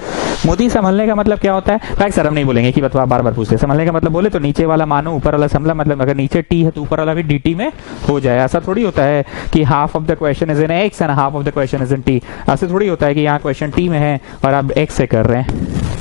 मोदी संभलने का मतलब क्या होता है? भाई सर हम नहीं बोलेंगे कि बतवा, बार बार पूछते। संभलने का मतलब बोले तो नीचे वाला मानो ऊपर वाला संभला, मतलब अगर नीचे टी है तो ऊपर वाला भी dt में हो जाए। ऐसा थोड़ी होता है कि half of the question is in x and half of the question is in t। ऐसे थोड़ी होता है कि यहाँ क्वेश्चन t में है और आप x से कर रहे हैं,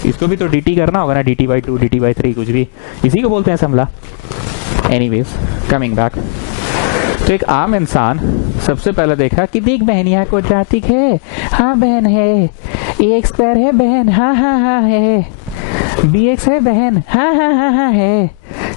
इसको भी तो dt करना होगा ना, dt by 2 dt by 3 कुछ भी, इसी को बोलते हैं संभला। एनीवेज कमिंग बैक, तो एक आम इंसान सबसे पहले देखा कि देख बहन यहाँ क्वाड्रेटिक है, हाँ बहन है, ax स्क्वायर है बहन, हाँ हाँ हाँ है, bx है बहन, हाँ हाँ हाँ हाँ है,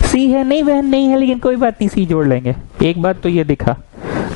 c है नहीं बहन नहीं है, लेकिन कोई बात नहीं c जोड़ लेंगे। एक बात तो ये दिखा।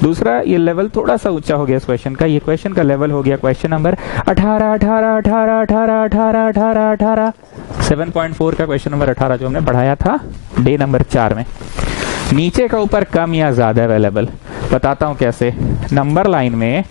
दूसरा, ये लेवल थोड़ा सा ऊंचा हो गया इस क्वेश्चन का। ये क्वेश्चन का लेवल हो गया क्वेश्चन नंबर 18 18 18 18 18 18 18 7.4 का क्वेश्चन नंबर 18 जो हमने पढ़ाया था डे नंबर 4 में। नीचे का ऊपर कम या ज्यादा अवेलेबल, बताता हूं कैसे। नंबर लाइन में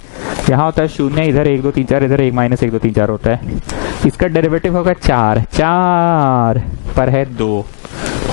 यहाँ होता है 0, इधर 1 2 3 4, इधर 1 -1 2 3 4 होता है। इसका डेरिवेटिव होगा 4 4 पर है 2,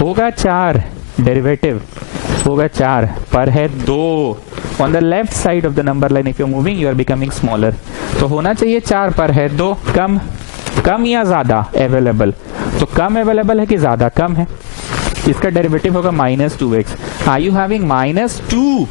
होगा 4, डेरिवेटिव होगा 4 पर है 2। On the left side of the number line if you are moving you are becoming smaller, तो होना चाहिए 4 पर है 2। कम या ज्यादा अवेलेबल, तो कम अवेलेबल है कि ज्यादा? कम है। इसका डेरिवेटिव होगा -2x। Are you having -2?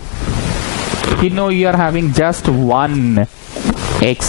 You know you are having just 1x.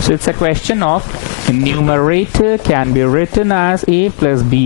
So it's a question of numerator can be written as a plus b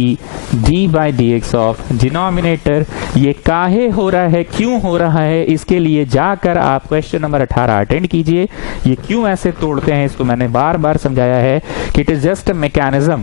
d by dx of denominator। ये काहे हो रहा है, क्यों हो रहा है, इसके लिए जाकर आप क्वेश्चन नंबर 18 अटेंड कीजिए। ये क्यों ऐसे तोड़ते हैं इसको मैंने बार बार समझाया है कि it is just a mechanism.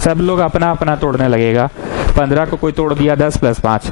सब लोग अपना अपना तोड़ने लगेगा। 15 को कोई तोड़ दिया 10 + 5,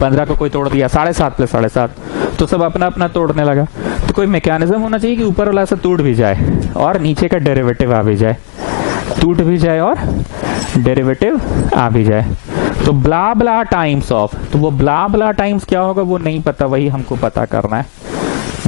15 को कोई तोड़ दिया 7.5 + 7.5, तो सब अपना अपना तोड़ने लगा। तो कोई मैकेनिज्म होना चाहिए कि ऊपर वाला से टूट भी जाए और नीचे का डेरिवेटिव आ भी जाए, टूट भी जाए और डेरिवेटिव आ भी जाए। तो ब्ला ब्ला टाइम्स ऑफ, तो वो ब्ला ब्ला टाइम्स क्या होगा वो नहीं पता, वही हमको पता करना है।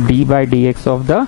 d by dx of the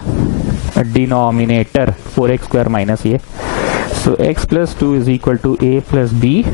denominator 4x² minus ये, so x + 2 is equal to a + b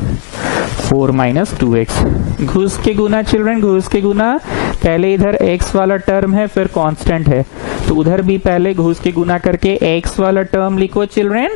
4 - 2x। घुस के गुना चिल्ड्रन, घुस के गुना। पहले इधर x वाला टर्म है फिर कांस्टेंट है, तो उधर भी पहले घुस के गुना करके x वाला टर्म लिखो चिल्ड्रन,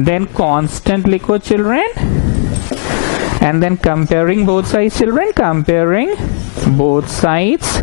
देन कांस्टेंट लिखो children, and then comparing both sides children, comparing both sides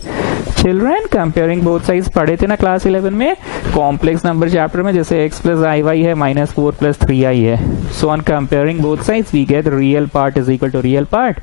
children comparing both sides पढ़े थे ना क्लास 11 में कॉम्प्लेक्स नंबर चैप्टर में, जैसे x प्लस आई वाई है माइनस 4 प्लस 3i है. So on comparing both sides we get real part is equal to real part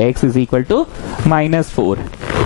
x is equal to -4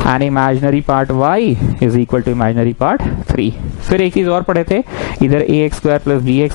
and imaginary part y is equal to imaginary part 3. फिर एक चीज और पढ़े थे, इधर ax square plus bx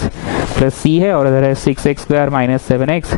plus c है और इधर है 6x square minus 7x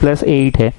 plus 8 है.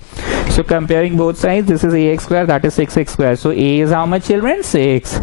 So comparing both sides, this is ax square, that is 6x square. So a is how much children? 6.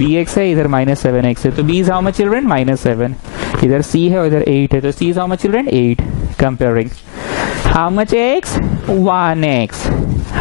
bx है, इधर minus 7x है, तो b is how much children? -7. इधर c है और इधर 8 है, तो c is how much children? 8. Comparing. How much x? 1x.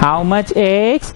How much x?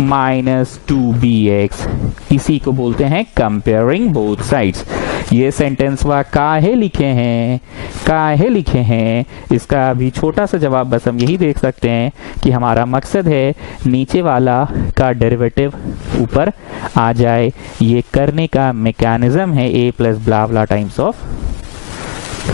-2bx. इसी को बोलते हैं comparing both sides. ये सेंटेंस वा काहे लिखे हैं, काहे लिखे हैं, इसका अभी छोटा सा जवाब बस हम यही देख सकते हैं कि हमारा मकसद है नीचे वाला का डेरिवेटिव ऊपर आ जाए. ये करने का मैकेनिज्म है a plus blah blah times of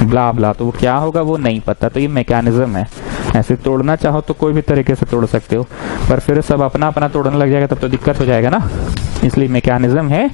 blah blah. तो वो क्या होगा वो नहीं पता, तो ये मैकेनिज्म है. ऐसे तोड़ना चाहो तो कोई भी तरीके से तोड़ सकते हो, पर फिर सब अपना अपना तोड़ने लग जाएगा तब तो दिक्कत हो जाएगा ना. इसलिए मैकेनिज्म है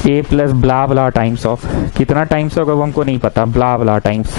a plus blah blah times of, कितना टाइम्स होगा वो हमको नहीं पता, ब्ला blah times.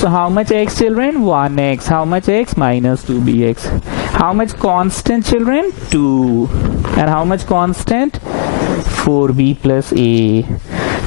So how much x children? 1x. How much x? -2bx. How much constant children? 2. And how much constant? 4b plus a.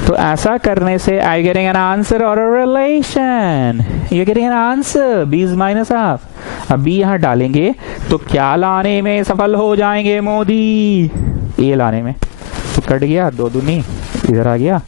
तो ऐसा करने से are you getting an answer or a relation? You're getting an answer. b is -half. अब b यहाँ डालेंगे तो क्या लाने में सफल हो जाएंगे मोदी? a लाने में. तो कट गया, 2 दूनी इधर आ गया,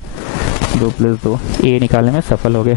2 + 2, a निकालने में सफल हो गए.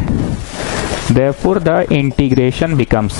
Therefore the integration becomes,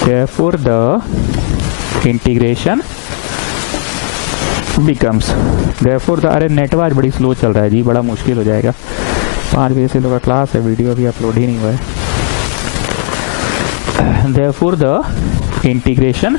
therefore the integration becomes, therefore the, अरे नेटवर्क बड़ी स्लो चल रहा है जी, बड़ा मुश्किल हो जाएगा. 5 बजे से लोगों का क्लास है, वीडियो अभी अपलोड ही नहीं हुआ है. Therefore the integration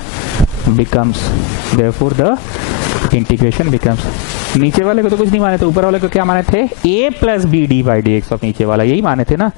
becomes, therefore the integration becomes. नीचे वाले को तो कुछ नहीं माने थे, ऊपर वाले को क्या माने थे? a plus B D by D x of नीचे वाला, यही माने थे ना,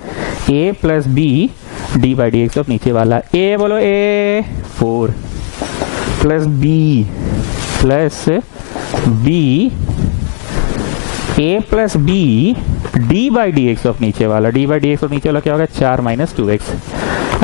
a plus B D by D x of नीचे वाला. a बोलो a 4 plus b plus b, a plus B D by D x of नीचे वाला, d by D x of नीचे वाला क्या होगा? 4 - 2x.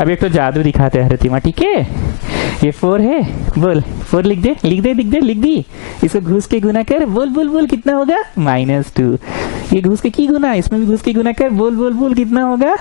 अब एक तो जादू दिखाते हैं रितिमा, ठीक है? ये 4 है, बोल 4 लिख दे, लिख दे, लिख दे, लिख दी. इसको घुस के गुना कर, बोल बोल बोल कितना होगा? -2. ये घुस के की गुना, इसमें भी घुस के गुना कर, बोल बोल बोल कितना होगा?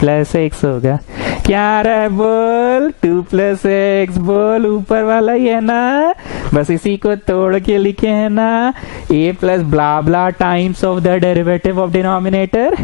+x होगा. क्या आ रहा है? बोल 2 + x. बोल ऊपर वाला ही है ना, बस इसी को तोड़ के लिखे है ना, a plus blah blah times of the derivative of denominator.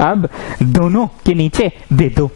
अब दोनों के नीचे दे दो,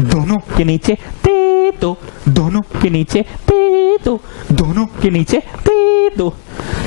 दोनों के नीचे दे दो, दोनों के नीचे दे दो, दोनों के नीचे दे दो.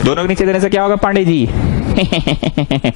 दोनों के नीचे देने से क्या होगा पांडे जी?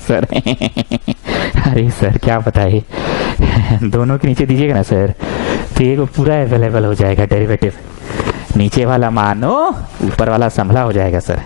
सर अरे सर क्या बताए, दोनों के नीचे दीजिएगा ना सर, तो ये पूरा अवेलेबल हो जाएगा डेरिवेटिव. नीचे वाला मानो, ऊपर वाला संभला हो जाएगा सर.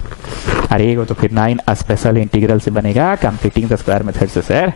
अरे वो तो फिर 9 स्पेशल इंटीग्रल से बनेगा, कंप्लीटिंग द स्क्वायर मेथड से सर.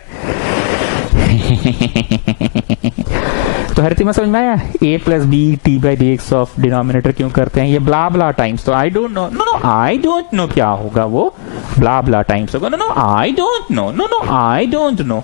तो हर चीज में समझ में आया? a plus b t by D x of denominator क्यों करते हैं? ये ब्ला ब्ला टाइम्स. तो I don't know, no no I don't know क्या होगा वो, ब्ला ब्ला टाइम्स होगा. No no I don't know, no no I don't know.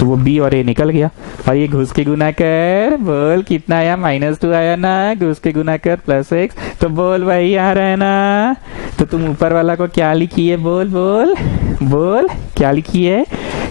तो वो b और a निकल गया, और ये घुस के गुना कर, बोल कितना आया? -2 आया ना, घुस के गुना कर +x, तो बोल वही आ रहा है ना. तो तुम ऊपर वाला को क्या लिखी है? बोल बोल बोल क्या लिखी है?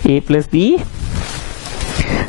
a plus B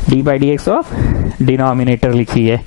D by D x of denominator लिखी है.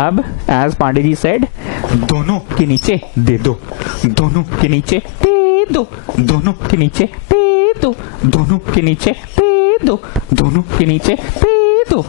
अब एज पांडे जी सेड, दोनों के नीचे दे दो, दोनों के नीचे दे दो, दोनों के नीचे दे दो, दोनों के नीचे दे दो, दोनों के नीचे दे दो.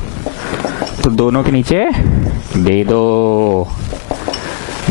तो दोनों के नीचे दे दो,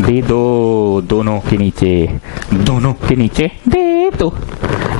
दे दो, दोनों के नीचे, दोनों के नीचे दे दो.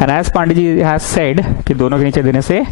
And as Pandey ji has said कि दोनों के नीचे देने से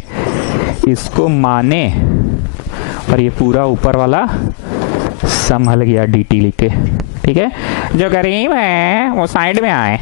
इसको माने, और ये पूरा ऊपर वाला संभल गया dt लिख के. ठीक है, जो गरीब है वो साइड में आए.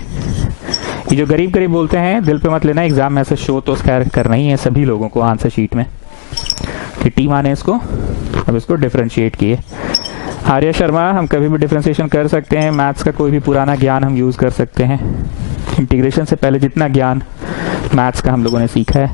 ये जो गरीब गरीब बोलते हैं दिल पे मत लेना, एग्जाम में ऐसे शो तो करना ही है सभी लोगों को आंसर शीट में कि टी माने इसको. अब इसको डिफरेंशिएट किए. आर्य शर्मा, हम कभी भी डिफरेंशिएशन कर सकते हैं, मैथ्स का कोई भी पुराना ज्ञान हम यूज कर सकते हैं। इंटीग्रेशन से पहले जितना ज्ञान मैथ्स का हम लोगों ने सीखा है।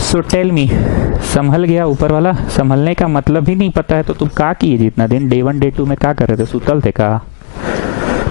सो टेल मी, संभल गया ऊपर वाला? संभलने का मतलब ही नहीं पता है तो तुम क्या किए जितना दिन? डे 1 डे 2 में क्या कर रहे थे? सुतल थे का?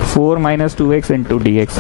4 - 2x into D x,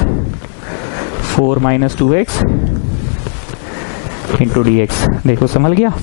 4 - 2x into D x. देखो संभल गया।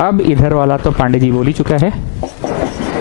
अब इधर वाला तो पांडे जी बोल ही चुका है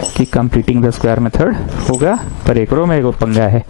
कि कंप्लीटिंग द स्क्वायर मेथड होगा, पर एक रो में एक पंगा है,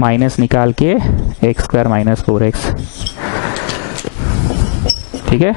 माइनस निकाल के x² - 4x। ठीक है,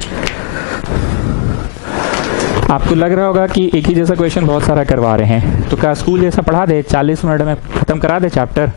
आपको लग रहा होगा कि एक ही जैसा क्वेश्चन बहुत सारा करवा रहे हैं, तो क्या स्कूल जैसा पढ़ा दे, 40 मिनट में खत्म करा दे चैप्टर?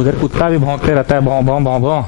उधर कुत्ता भी भौंकते रहता है, भौं भौं भौं भौं,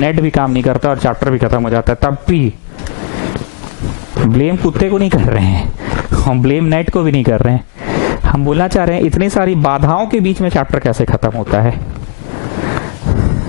नेट भी काम नहीं करता और चैप्टर भी खत्म हो जाता है। तब भी ब्लेम कुत्ते को नहीं कर रहे हैं, हम ब्लेम नेट को भी नहीं कर रहे हैं। हम बोलना चाह रहे हैं इतनी सारी बाधाओं के बीच में चैप्टर कैसे खत्म होता है।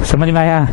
समझ में आया?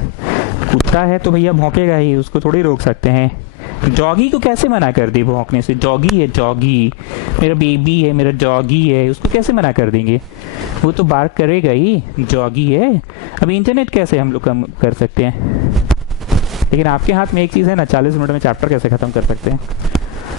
कुत्ता है तो भैया भौंकेगा ही, उसको थोड़ी रोक सकते हैं। जॉगी को कैसे मना कर दी भौंकने से? जॉगी है, जॉगी मेरा बेबी है, मेरा जॉगी है, उसको कैसे मना कर देंगे? वो तो बात करेगा ही, जॉगी है। अभी इंटरनेट कैसे हम लोग कम कर सकते हैं? लेकिन आपके हाथ में एक चीज है ना, 40 मिनट में चैप्टर कैसे खत्म कर सकते हैं।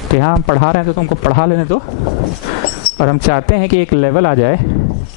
तो यहाँ हम पढ़ा रहे हैं तो तुमको पढ़ा लेने दो, और हम चाहते हैं कि एक लेवल आ जाए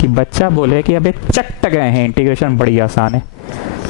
कि बच्चा बोले कि अबे चट गए हैं, इंटीग्रेशन बड़ी आसान है।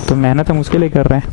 तो मेहनत हम उसके लिए कर रहे हैं।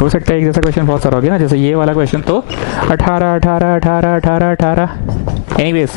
हो सकता है एक जैसा क्वेश्चन बहुत सारा हो गया ना, जैसे ये वाला क्वेश्चन तो 18 18 18 18 18। एनीवेज,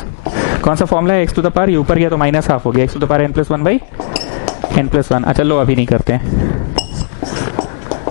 कौन सा फॉर्मूला है? x टू द पावर, ये ऊपर गया तो -½ हो गया, x to the power n+1/n+1। अच्छा लो, अभी नहीं करते हैं,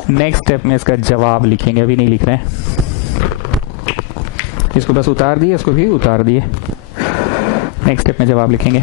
नेक्स्ट स्टेप में इसका जवाब लिखेंगे, अभी नहीं लिख रहे हैं। इसको बस उतार दिए, इसको भी उतार दिए, नेक्स्ट स्टेप में जवाब लिखेंगे।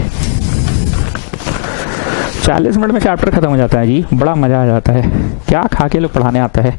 40 मिनट में चैप्टर खत्म हो जाता है जी, बड़ा मजा आ जाता है। क्या खा के लोग पढ़ाने आता है?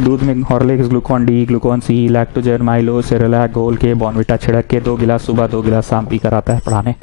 दूध में हॉर्लिक्स, ग्लूकॉन डी, ग्लूकॉन सी, लैक्टोजन, माइलो, सेरेलैक घोल के, बॉर्नविटा छिड़क के 2 गिलास सुबह 2 गिलास शाम पी कर आता है पढ़ाने।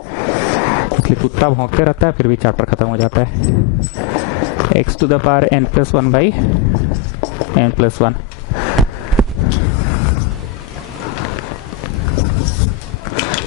इसलिए कुत्ता भौंकते रहता है, फिर भी चैप्टर खत्म हो जाता है। x to the power n+1/n+1।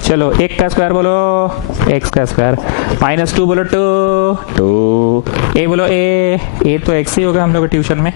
चलो, 1 का स्क्वायर बोलो, x का स्क्वायर, -2 बोलो 2, a बोलो a तो x ही होगा हम लोग ट्यूशन में।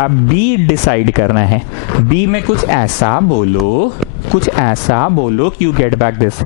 अब b डिसाइड करना है, b में कुछ ऐसा बोलो, कुछ ऐसा बोलो कि यू गेट बैक दिस।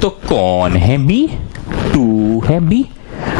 तो कौन है b? 2 है b,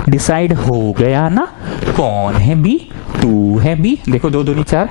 डिसाइड हो गया ना? कौन है b? 2 है b। देखो 2 दूनी 4,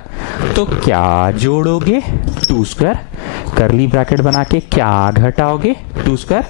तो क्या जोड़ोगे? 2², करली ब्रैकेट बना के क्या घटाओगे? 2²,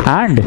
and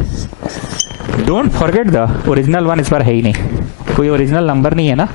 don't forget the original one. इस बार है ही नहीं, कोई ओरिजिनल नंबर नहीं है ना,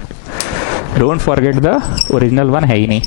don't forget the original one है ही नहीं।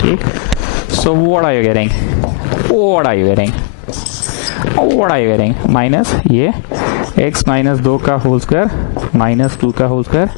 ठीक, so what are you getting? What are you getting? What are you getting? Minus ये x -2 का होल स्क्वायर -2 का होल स्क्वायर,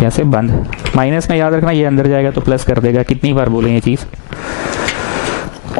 कैसे बंद, माइनस में याद रखना, ये अंदर जाएगा तो प्लस कर देगा। कितनी बार बोले ये चीज?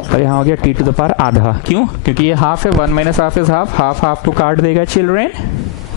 और यहाँ हो गया t टू द पावर आधा। क्यों? क्योंकि ये हाफ है, 1 - हाफ इज हाफ, हाफ को काट देगा चिल्ड्रेन।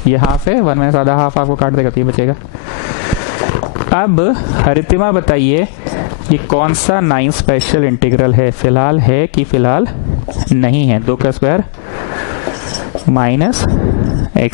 ये हाफ है, 1 - आधा, हाफ को काट देगा तो ये बचेगा। अब हरितिमा बताइए, ये कौन सा 9 स्पेशल इंटीग्रल है? फिलहाल है कि फिलहाल नहीं है? 2 का स्क्वायर -x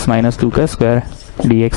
-2 का स्क्वायर dx।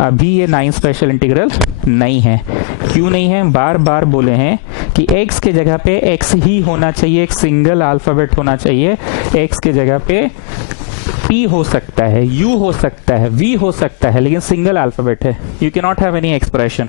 अभी ये 9 स्पेशल इंटीग्रल नहीं है। क्यों नहीं है? बार बार बोले हैं कि x के जगह पे x ही होना चाहिए, एक सिंगल अल्फाबेट होना चाहिए। x के जगह पे p हो सकता है, u हो सकता है, v हो सकता है, लेकिन सिंगल अल्फाबेट है। You can not have any expression,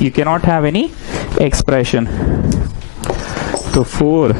you can not have any expression. तो 4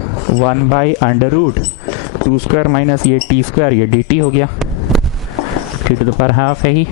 1/√2² माइनस ये t², ये dt हो गया, t to the power half है ही।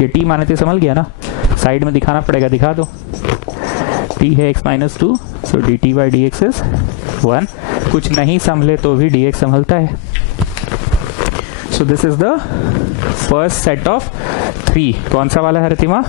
ये t माने थे, समझ गया ना? साइड में दिखाना पड़ेगा, दिखा दो। t है x -2, so dt/dx इज 1। कुछ नहीं संभले तो भी dx संभलता है। सो this is the first set of 3। कौन सा वाला है रितिमा?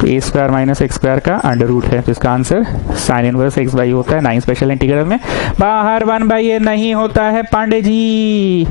a² - x² का अंडर रूट है, तो इसका आंसर साइन इनवर्स x/a होता है 9 स्पेशल इंटीग्रल में। बाहर 1/a नहीं होता है पांडे जी,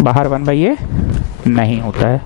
बाहर 1/a नहीं होता है।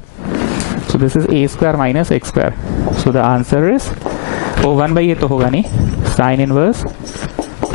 So so this is A square minus X square. So the answer is O 1 by A तो होगा नहीं, sine inverse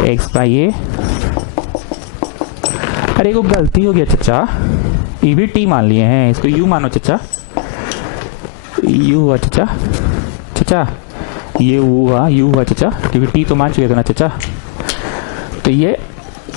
X by A. अरे वो गलती हो गया चचा, ये भी टी मान लिए हैं, इसको यू मानो चचा, यू हुआ चचा, चचा ये हुआ यू हुआ चचा, क्योंकि टी तो मान चुके थे ना चचा, तो ये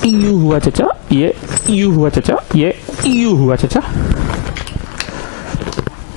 यू हुआ चचा, ये यू हुआ चचा, ये यू हुआ चचा,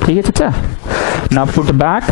ठीक है चचा। Now put back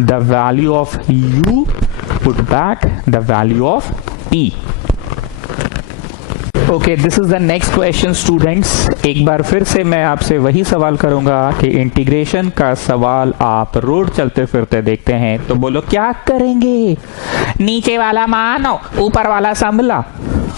the value of you, put back the value of T. Okay, this is the next question students. एक बार फिर से मैं आपसे वही सवाल करूंगा कि इंटीग्रेशन का सवाल आप रोड चलते फिरते देखते हैं तो बोलो क्या करेंगे? नीचे वाला मानो, ऊपर वाला संभला,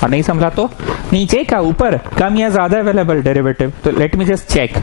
और नहीं संभला तो नीचे का ऊपर कम या ज्यादा अवेलेबल डेरिवेटिव। तो लेट मी जस्ट चेक,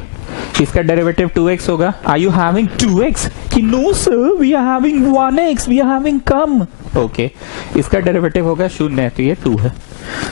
इसका डेरिवेटिव 2x होगा। Are you having 2x? कि no sir, we are having 1x, we are having कम। ओके, इसका डेरिवेटिव होगा 0, तो ये 2 है।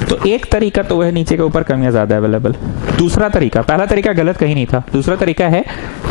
तो एक तरीका तो है नीचे के ऊपर कम या ज्यादा अवेलेबल। दूसरा तरीका, पहला तरीका गलत कहीं नहीं था, दूसरा तरीका है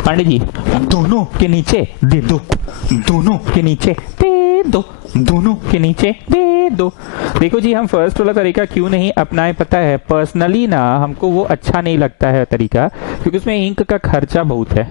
पंडित जी दोनों के नीचे दे दो, दोनों के नीचे दे दो, दोनों के नीचे दे दो। देखो जी, हम फर्स्ट वाला तरीका क्यों नहीं अपनाए पता है? पर्सनली ना हमको वो अच्छा नहीं लगता है तरीका, क्योंकि उसमें इंक का खर्चा बहुत है।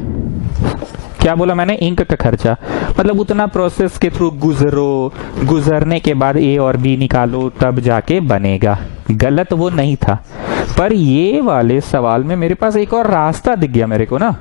क्या बोला मैंने? इंक का खर्चा, मतलब उतना प्रोसेस के थ्रू गुजरो, गुजरने के बाद ए और बी निकालो तब जाके बनेगा। गलत वो नहीं था, पर ये वाले सवाल में मेरे पास एक और रास्ता दिख गया मेरे को ना।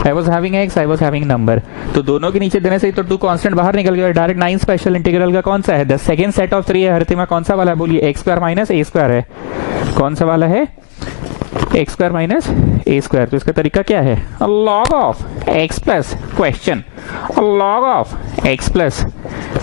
I was having x, I was having number, तो दोनों के नीचे देने से ही तो 2 कांस्टेंट बाहर निकल गया। डायरेक्ट 9 स्पेशल इंटीग्रल का कौन सा है? द सेकंड सेट ऑफ 3 है। हरितिमा कौन सा वाला है? बोलिए। एक्स स्क्वायर माइनस ए स्क्वायर है। कौन सा वाला है? एक्स स्क्वायर माइनस ए स्क्वायर। तो इसका तरीका क्या है? Log of x plus question, log of x plus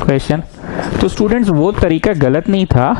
question. तो स्टूडेंट्स वो तरीका गलत नहीं था,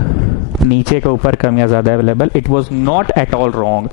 नीचे का ऊपर कम या ज्यादा available, it was not at all wrong.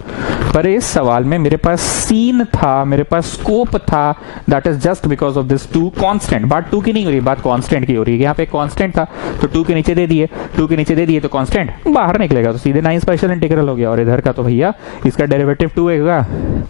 पर इस सवाल में मेरे पास सीन था, मेरे पास स्कोप था, that is just because of this 2 constant. बात 2 की नहीं हो रही, बात कांस्टेंट की हो रही है। यहाँ पे कांस्टेंट था तो 2 के नीचे दे दिए, 2 के नीचे दे दिए तो कांस्टेंट बाहर निकलेगा, तो सीधे 9 स्पेशल इंटीग्रल हो गया। और इधर का तो भैया इसका डेरिवेटिव 2 होगा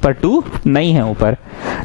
पर 2 नहीं है, ऊपर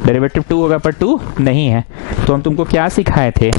डेरिवेटिव 2 होगा पर 2 नहीं है। तो हम तुमको क्या सिखाए थे?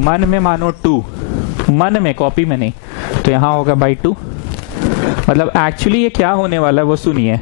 मन में मानो 2, मन में, कॉपी में नहीं। तो यहां होगा बाई 2, मतलब एक्चुअली ये क्या होने वाला है वो सुनिए।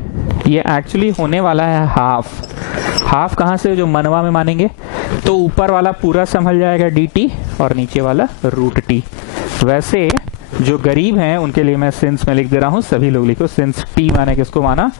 ये एक्चुअली होने वाला है हाफ। हाफ कहां से? जो मनवा में मानेंगे तो ऊपर वाला पूरा संभल जाएगा dt और नीचे वाला रूट टी। वैसे जो गरीब हैं उनके लिए मैं सिंस में लिख दे रहा हूं, सभी लोग लिखो सिंस टी माने किसको माना?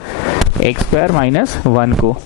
एक्स स्क्वायर माइनस 1 को।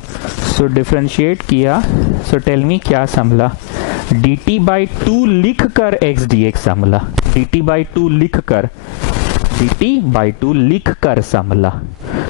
सो डिफ्रेंशिएट किया, सो टेल मी क्या संभला? dt बाई 2 लिख कर x dx संभला, dt बाई 2 लिख कर, dt बाई 2 लिख कर संभला।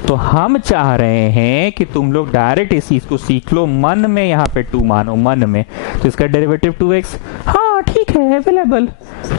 तो हम चाह रहे हैं कि तुम लोग डायरेक्ट इस चीज को सीख लो, मन में यहाँ पे 2 मानो, मन में। तो इसका डेरिवेटिव 2x, हाँ ठीक है अवेलेबल,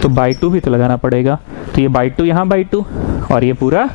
तो बाई 2 भी तो लगाना पड़ेगा। तो ये बाई 2 यहाँ बाई 2 और ये पूरा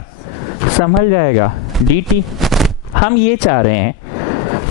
संभल जाएगा dt। हम ये चाह रहे हैं,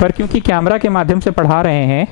पर क्योंकि कैमरा के माध्यम से पढ़ा रहे हैं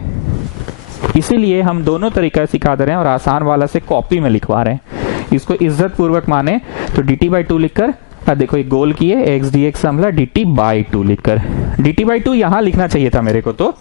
इसीलिए हम दोनों तरीका सिखा दे रहे हैं और आसान वाला से कॉपी में लिखवा रहे हैं। इसको इज्जत पूर्वक माने तो dt बाई 2 लिखकर, अब देखो एक गोल किए, एक्स डी एक्स संभला dt बाई 2 लिखकर। dt बाई 2 यहां लिखना चाहिए था मेरे को तो,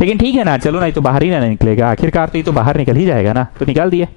लेकिन ठीक है ना, चलो नहीं तो बाहर ही ना निकलेगा, आखिरकार तो ये तो बाहर निकल ही जाएगा ना, तो निकाल दिए।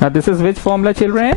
Now this is which formula children?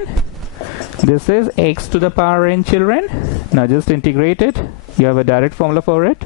This is x to the power n children. Now just integrate it. You have a direct formula for it.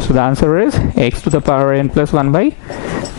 So the answer is x to the power n plus 1 by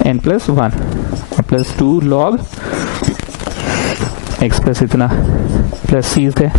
n plus 1 plus 2 log x plus इतना plus c है,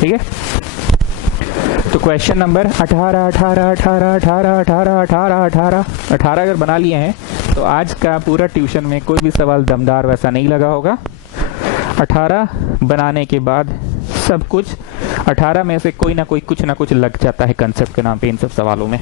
ठीक है। तो question number 18 अगर बना लिए हैं तो आज का पूरा ट्यूशन में कोई भी सवाल दमदार वैसा नहीं लगा होगा। 18 बनाने के बाद सब कुछ 18 में से कोई ना कोई कुछ ना कुछ लग जाता है कंसेप्ट के नाम पे इन सब सवालों में,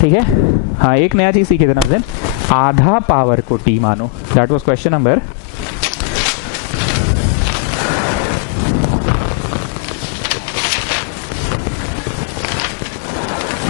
ठीक है। हाँ, एक नया चीज सीखे थे ना, आधा पावर को टी मानो, दैट वाज क्वेश्चन नंबर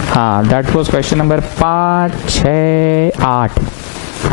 हाँ, that was question number 5, 6, 8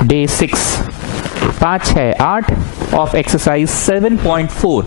day 6 5, 6, 8 of exercise 7.4।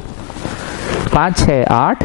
5 6 8,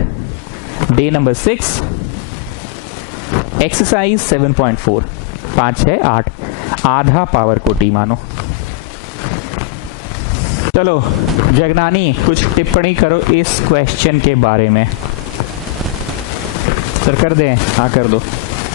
day number 6, exercise 7.4, 5 6 8, आधा पावर को टी मानो। चलो जगनानी कुछ टिप्पणी करो इस क्वेश्चन के बारे में। सर कर दें? हाँ कर दो,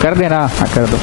कर देना, हाँ कर दो,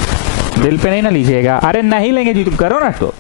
दिल पे नहीं ना लीजिएगा। अरे नहीं लेंगे जी, तुम करो ना। तो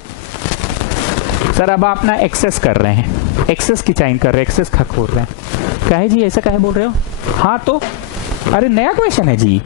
सर अब आप ना एक्सेस कर रहे हैं, एक्सेस की चाइन कर रहे हैं, एक्सेस खा खोल रहे हैं। कहे जी ऐसा कहे बोल रहे हो? हाँ तो अरे नया क्वेश्चन है जी।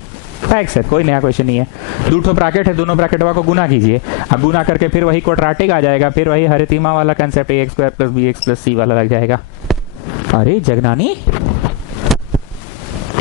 सर कोई नया क्वेश्चन नहीं है। दो ठो ब्रैकेट है, दोनों ब्रैकेट को गुना कीजिए। अब गुना करके फिर वही क्वाड्रेटिक आ जाएगा, फिर वही हरितिमा वाला concept A X square plus B X plus C वाला लग जाएगा। अरे जगनानी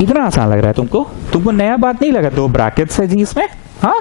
इतना आसान लग रहा है तुमको? तुमको नया बात नहीं लगा? दो ब्रैकेट्स है जी इसमें, हाँ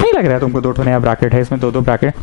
नहीं लग रहा है तुमको? दो ठो नया ब्रैकेट है इसमें, दो ब्रैकेट।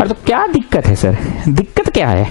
अरे तो क्या दिक्कत है सर? दिक्कत क्या है?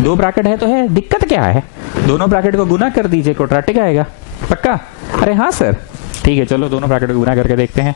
दो ब्रैकेट है तो है, दिक्कत क्या है? दोनों ब्रैकेट को गुना कर दीजिए, क्वाड्रेटिक आएगा पक्का। अरे हाँ सर ठीक है, चलो दोनों ब्रैकेट को गुना करके देखते हैं।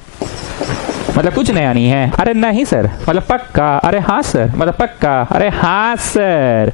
मतलब कुछ नया नहीं है? अरे नहीं सर, मतलब पक्का? अरे हाँ सर, मतलब पक्का? अरे हाँ सर।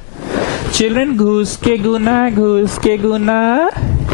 चिल्ड्रन घुस के गुना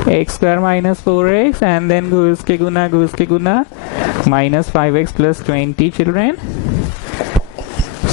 X square minus 4x and then घुस के गुना minus 5x plus 20 children.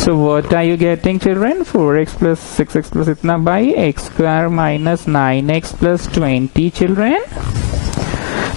So what are you getting children? 4x plus 6x plus इतना by x square minus 9x plus 20 children.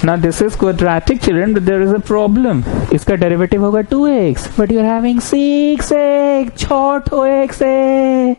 Now this is quadratic children, but there is a problem. इसका derivative होगा 2x, but you are having 6x, छोटो x है।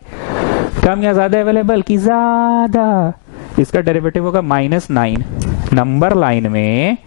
कम या ज्यादा available की ज्यादा। इसका डेरिवेटिव होगा -9। नंबर लाइन में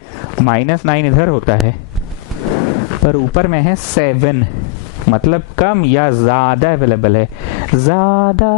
-9 इधर होता है, पर ऊपर में है 7, मतलब कम या ज्यादा अवेलेबल है। ज्यादा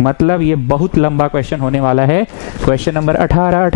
मतलब ये बहुत लंबा क्वेश्चन होने वाला है। क्वेश्चन नंबर 18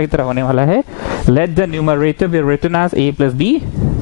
की तरह होने वाला है। Let the numerator be written as a plus B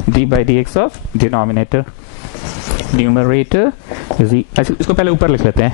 D by D x of denominator. Numerator is इसको पहले ऊपर लिख लेते हैं,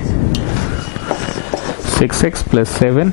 6x plus 7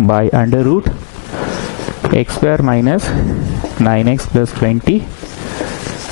by under root x square minus 9x plus 20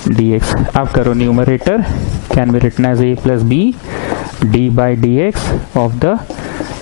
dx। अब करो numerator can be written as a plus B D by D x of the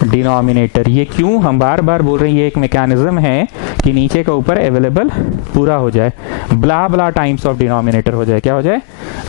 denominator. ये क्यों हम बार बार बोल रहे हैं? ये एक मैकेनिज्म है कि नीचे का ऊपर अवेलेबल पूरा हो जाए, ब्ला ब्ला टाइम्स ऑफ डिनोमिनेटर हो जाए। क्या हो जाए?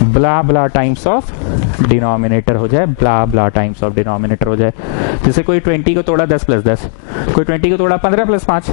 ब्ला ब्ला टाइम्स ऑफ डिनोमिनेटर हो जाए, ब्ला ब्ला टाइम्स ऑफ डिनोमिनेटर हो जाए। जैसे कोई 20 को तोड़ा 10 प्लस 10, कोई 20 को तोड़ा 15 प्लस 5,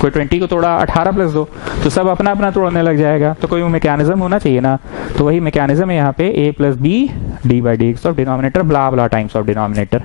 कोई 20 को तोड़ा 18 प्लस 2, तो सब अपना अपना तोड़ने लग जाएगा। तो कोई मैकेनिज्म होना चाहिए ना, तो वही मैकेनिज्म है यहाँ पे, a plus B D by D x of denominator blah blah times of denominator.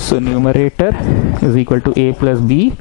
So numerator is equal to a plus B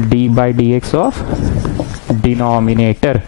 D by D x of denominator.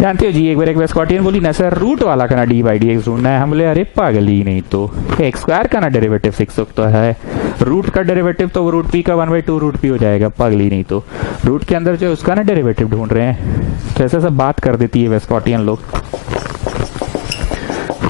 जानते हो जी, एक बार एक वेस्कॉटियन बोली ना सर रूट वाला का ना डी बाई डी एक्स ढूंढना है। हम बोले अरे पागली नहीं तो एक्स स्क्वायर का ना डेरिवेटिव 6 तो है, रूट का डेरिवेटिव तो रूट पी का 1/2 रूट पी हो जाएगा। पागली नहीं तो रूट के अंदर जो उसका ना डेरिवेटिव ढूंढ रहे हैं। तो ऐसा सब बात कर देती है वेस्कॉटियन लोग।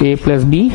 a plus B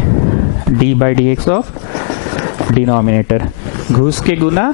D by D x of denominator, घुस के गुना।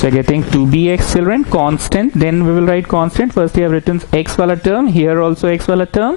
So getting 2bx children constant, then we will write constant. First we have written x wala term, here also x wala term,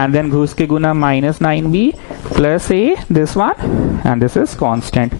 and then घुस के गुना minus 9b plus a, this one, and this is constant.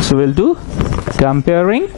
So we'll do comparing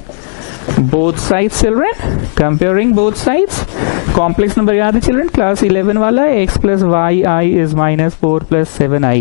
both sides children, comparing both sides. Complex number याद है children, class 11 वाला, x plus yi is minus 4 plus 7i.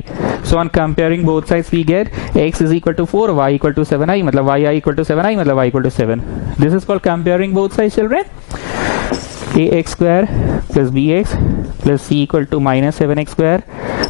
So on comparing both sides we get x is equal to 4, y equal to 7i, मतलब yi equal to 7i, मतलब y equal to 7. This is called comparing both sides children. ax square plus bx plus c equal to minus 7x square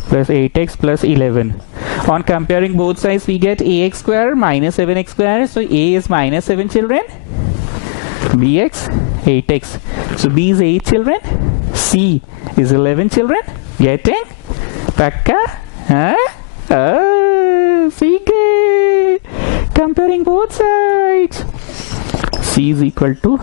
plus 8x plus 11. On comparing both sides we get ax square minus 7x square, so a is minus 7 children, bx 8x, so b is 8 children, c is 11 children. Getting? Pakka? Huh? Oh, ठीक है. Comparing both sides. c is equal to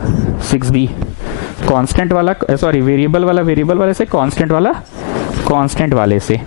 6b. Constant वाला, sorry variable वाले से, constant वाला constant वाले से।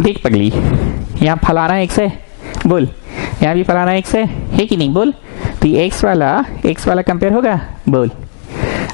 देख पगली, यहाँ फलाना x है, बोल। यहाँ भी फलाना x है कि नहीं, बोल। तो ये x वाला कंपेयर होगा, बोल।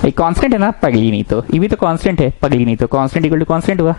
ये कांस्टेंट है ना, पगली नहीं तो। ये भी तो कांस्टेंट है, पगली नहीं तो। कांस्टेंट इक्वल टू कांस्टेंट हुआ।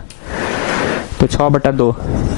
तो 6/2.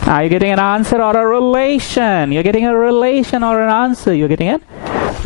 Are you getting an answer or a relation? You're getting a relation or an answer? You're getting a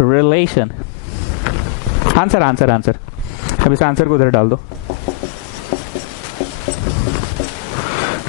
relation. Answer answer answer. अब इस आंसर को उधर डाल दो.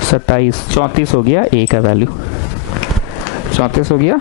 27, 34 हो गया ए का वैल्यू. 34 हो गया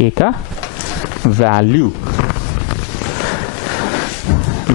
ए का value.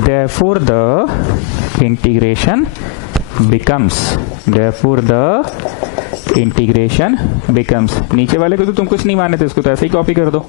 Therefore the integration becomes. नीचे वाले को तो तुम कुछ नहीं माने थे, इसको तो ऐसे ही कॉपी कर दो.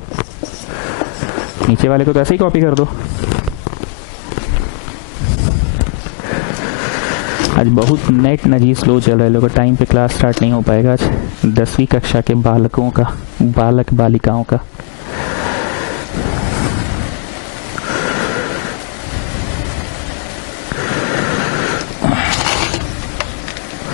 नीचे वाले को तो ऐसे ही कॉपी कर दो. आज बहुत नेट नजी स्लो चल रहा है लोगों. टाइम पे क्लास स्टार्ट नहीं हो पाएगा आज. 10वीं कक्षा के बालकों का, बालक बालिकाओं का.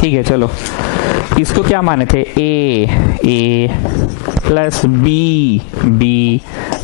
ठीक है, चलो इसको क्या माने थे? A plus B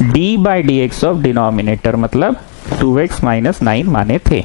D by D x of denominator, मतलब 2x माइनस 9 माने थे.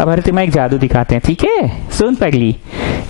अब हर तुम्हें एक जादू दिखाते हैं, ठीक है? सुन पगली,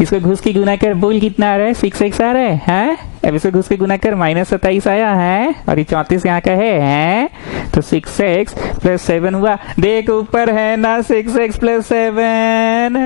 इसको घुस के गुना कर, बोल कितना आ रहा है? 6x आ रहा है, हैं? अब इसको घुस के गुना कर, -27 आया है, और ये 34 यहाँ का है, तो 6x प्लस 7 हुआ. देख ऊपर है ना 6x प्लस 7,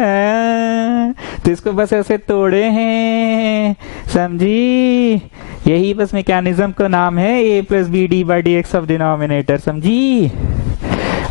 तो इसको बस ऐसे तोड़े हैं, समझी? यही बस मैकेनिज्म का नाम है a plus B D by D x of denominator, समझी?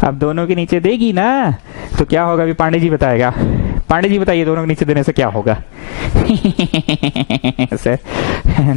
अब दोनों के नीचे देगी ना तो क्या होगा, अभी पांडे जी बताएगा. पांडे जी बताइए, दोनों के नीचे देने से क्या होगा? सर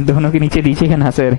दोनों के नीचे दीजिएगा ना सर.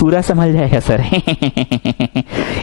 पूरा समझ जाएगा सर.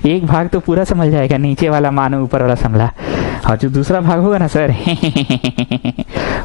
एक भाग तो पूरा समझ जाएगा, नीचे वाला मानो ऊपर वाला समझा, और जो दूसरा भाग होगा ना सर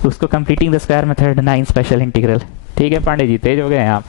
उसको completing the square method 9 special integral. ठीक है पांडे जी, तेज हो गए हैं आप.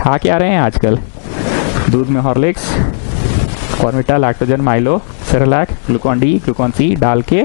खा क्या रहे हैं आजकल? दूध में Horlicks, Bournvita, Lactogen, Milo, Cerelac, Glucon D, Glucon C डाल के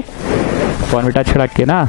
कॉर्नविटा छिड़क के ना.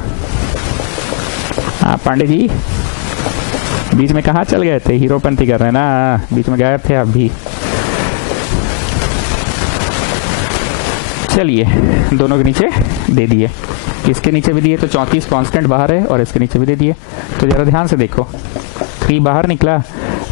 पांडे जी बीच में कहाँ चल गए थे? हीरोपंती कर रहे हैं ना, बीच में गायब थे आप भी. चलिए दोनों के नीचे दे दिए, इसके नीचे भी दिए तो 34 कांस्टेंट बाहर है, और इसके नीचे भी दे दिए. तो जरा ध्यान से देखो, 3 बाहर निकला,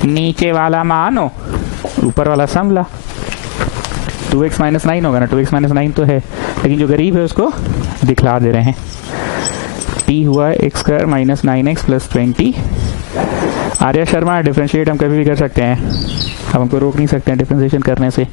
नीचे वाला मानो ऊपर वाला समला. 2x माइनस 9 होगा ना, 2x माइनस 9 तो है, लेकिन जो गरीब है उसको दिखला दे रहे हैं. t हुआ x square minus 9x plus 20. Arya Sharma, differentiate हम कभी भी कर सकते हैं, अब हमको रोक नहीं सकते हैं डिफरेंशिएशन करने से.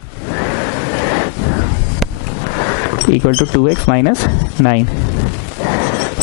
Equal to 2x minus 9,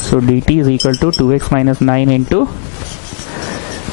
so dt is equal to 2x minus 9 into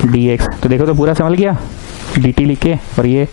dx. तो देखो तो पूरा समझ गया dt लिख के, और ये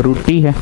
रूट t है.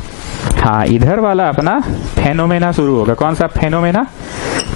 हाँ, इधर वाला अपना फेनोमेना शुरू होगा. कौन सा phenomena?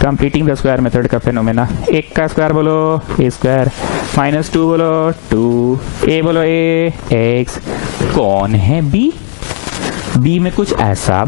Completing the square method का फेनोमेना. 1 का स्क्वायर बोलो a स्क्वायर, -2 बोलो 2, a बोलो a, x. कौन है b? b में कुछ ऐसा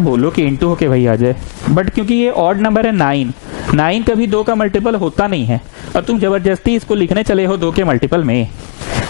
बोलो कि इंटू होके भाई आ जाए. बट क्योंकि ये ऑड नंबर है 9 कभी 2 का मल्टीपल होता नहीं है, और तुम जबरदस्ती इसको लिखने चले हो 2 के मल्टीपल में.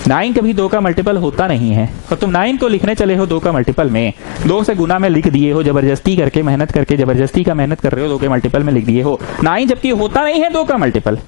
9 कभी 2 का मल्टीपल होता नहीं है, और तुम 9 को लिखने चले हो 2 का मल्टीपल में. 2 से गुना में लिख दिए हो, जबरदस्ती करके, मेहनत करके, जबरदस्ती का मेहनत कर रहे हो, 2 के मल्टीपल में लिख दिए हो 9, जबकि होता नहीं है 2 का मल्टीपल.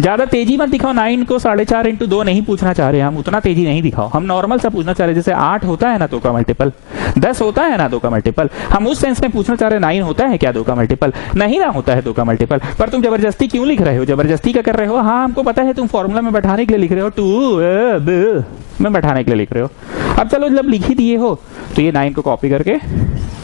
ज्यादा तेजी मत दिखाओ. 9 को 4.5 इंटू 2 नहीं पूछना चाह रहे हम, उतना तेजी नहीं दिखाओ. हम नॉर्मल सा पूछना चाह रहे, जैसे 8 होता है ना 2 का मल्टीपल, 10 होता है ना 2 का मल्टीपल. हम उस सेंस में पूछना चाह रहे 9 होता है क्या 2 का मल्टीपल? नहीं ना होता है 2 का मल्टीपल. पर तुम जबरदस्ती क्यों लिख रहे हो? जबरदस्ती क्या कर रहे हो? हाँ, हमको पता है तुम फॉर्मूला में बैठाने के लिए लिख रहे हो, 2 में बैठाने के लिए लिख रहे हो. अब चलो जब लिख ही दिए हो तो ये 9 को कॉपी करके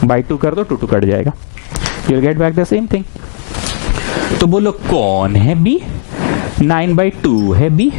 बाई 2 कर दो, 2 कट जाएगा. You will get back the same thing. तो बोलो कौन है b? 9/2 है b.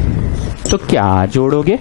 तो क्या जोड़ोगे?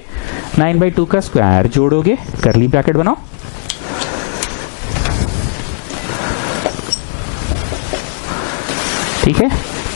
9/2 का स्क्वायर जोड़ोगे, करली ब्रैकेट बनाओ. ठीक है,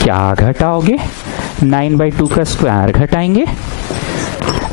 क्या घटाओगे? 9/2 का स्क्वायर घटाएंगे.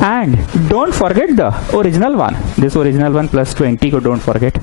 And don't forget the original one, this original one plus 20 को डोंट फॉरगेट.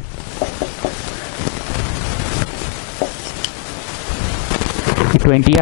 20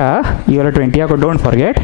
ये वाला 20 को डोंट फॉरगेट।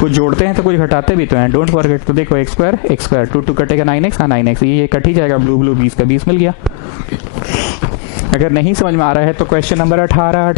कुछ जोड़ते हैं तो कुछ घटाते भी तो हैं, डोंट फॉरगेट। तो देखो x स्क्वायर 2 कटेगा 9x, हाँ 9x, ये कट ही जाएगा, ब्लू 20 का 20 मिल गया। अगर नहीं समझ में आ रहा है तो क्वेश्चन नंबर 18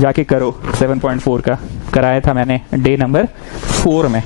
जाके करो। 7.4 का कराया था मैंने डे नंबर 4 में।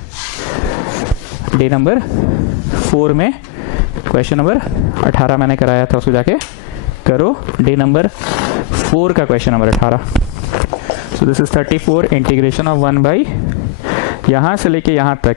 डे नंबर 4 में क्वेश्चन नंबर 18 मैंने कराया था, उसको जाके करो। डे नंबर 4 का question number 18। So this is 34 integration of 1 by यहां से लेके यहां तक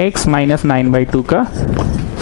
x माइनस 9/2 का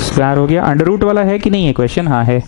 स्क्वायर हो गया। अंडर रूट वाला है कि नहीं है क्वेश्चन? हाँ है।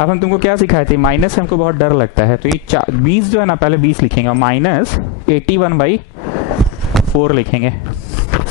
अब हम तुमको क्या सिखाए थे, माइनस से हमको बहुत डर लगता है, तो ये 20 जो है ना, पहले 20 लिखेंगे, माइनस 81/4 लिखेंगे।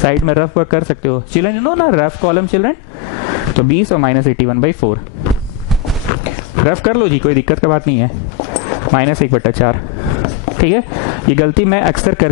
साइड में रफ वर्क कर सकते हो चिल्ड्रन, यू नो ना रफ कॉलम चिल्ड्रन। तो 20 और माइनस 81/4 रफ कर लो जी, कोई दिक्कत का बात नहीं है। माइनस 1/4, ठीक है। ये गलती मैं अक्सर कर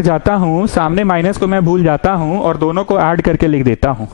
जाता हूँ, सामने माइनस को मैं भूल जाता हूँ और दोनों को ऐड करके लिख देता हूँ।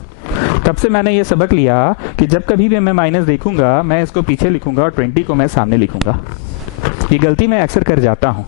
तब से मैंने ये सबक लिया कि जब कभी भी मैं माइनस देखूंगा, मैं इसको पीछे लिखूंगा और 20 को मैं सामने लिखूंगा। ये गलती मैं अक्सर कर जाता हूँ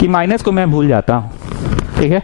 कि माइनस को मैं भूल जाता हूँ, ठीक है।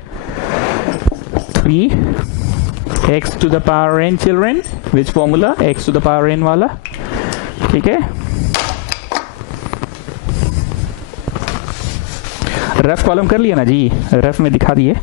3x to the power n children, which formula? x to the power n वाला, ठीक है। रफ कॉलम कर लिया ना जी, रफ में दिखा दिए।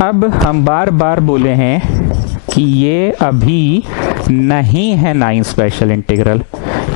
अब हम बार बार बोले हैं कि ये अभी नहीं है 9 स्पेशल इंटीग्रल,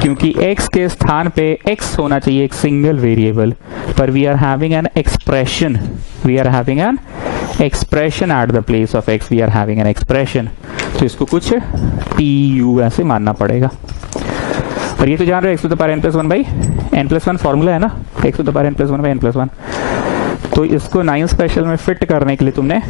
क्योंकि x के स्थान पे x होना चाहिए एक सिंगल वेरिएबल, पर we are having an expression, at the place of x we are having an expression. तो इसको कुछ tu ऐसे मानना पड़ेगा। और ये तो जान रहे हो x to the power n plus 1 by n plus 1 formula है ना, x to the power n plus 1 by n plus 1। तो इसको 9 स्पेशल में फिट करने के लिए तुमने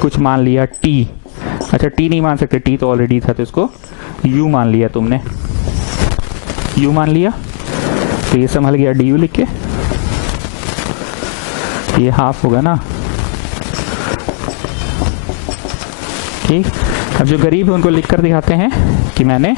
कुछ मान लिया t। अच्छा t नहीं मान सकते, t तो ऑलरेडी था, तो इसको u मान लिया तुमने, u मान लिया। तो ये संभल गया du लिख के, ये हाफ होगा ना, ठीक। अब जो गरीब है उनको लिख कर दिखाते हैं कि मैंने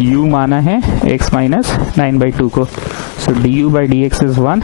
u माना है x माइनस 9/2 को। So du by dx is 1,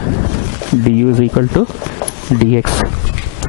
du is equal to dx,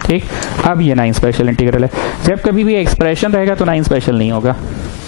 ठीक। अब ये 9 स्पेशल इंटीग्रल है। जब कभी भी एक्सप्रेशन रहेगा तो 9 स्पेशल नहीं होगा।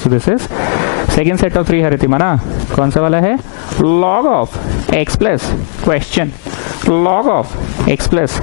सो this is second set of 3 है रितिमा ना। कौन सा वाला है? log of x plus question, log of x plus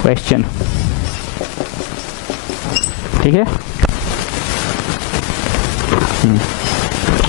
question, ठीक है।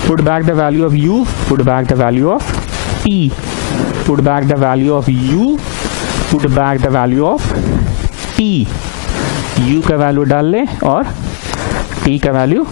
Put back the value of u, put back the value of t, put back the value of u, put back the value of t। u का value डाल ले और t का value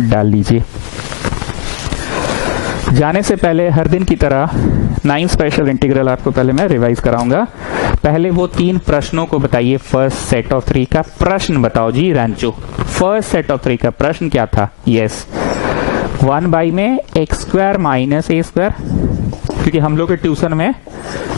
डाल लीजिए। जाने से पहले हर दिन की तरह 9 स्पेशल इंटीग्रल आपको पहले मैं रिवाइज कराऊंगा। पहले वो 3 प्रश्नों को बताइए। फर्स्ट सेट ऑफ 3 का प्रश्न बताओ जी रैंचो। फर्स्ट सेट ऑफ 3 का प्रश्न क्या था? यस 1 बाई में एक्स स्क्वायर माइनस ए स्क्वायर, क्योंकि हम लोग के ट्यूशन में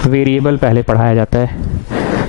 वेरिएबल पहले पढ़ाया जाता है।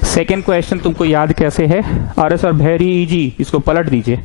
सेकेंड क्वेश्चन तुमको याद कैसे है? अरे सर वेरी इजी, इसको पलट दीजिए,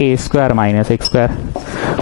ए स्क्वायर माइनस एक्स स्क्वायर।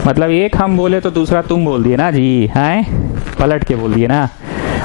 मतलब एक हम बोले तो दूसरा तुम बोल दिए ना जी, हैं पलट के बोल दिए ना।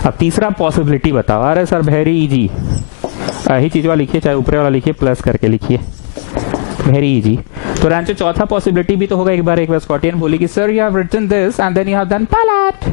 अब तीसरा पॉसिबिलिटी बताओ। अरे सर वेरी इजी, यही चीज वाला लिखिए, चाहे ऊपर वाला लिखिए, प्लस करके लिखिए, वेरी इजी। तो रैंचो चौथा पॉसिबिलिटी भी तो होगा। एक बार स्कॉटियन बोली कि sir you have written this and then you have done पालट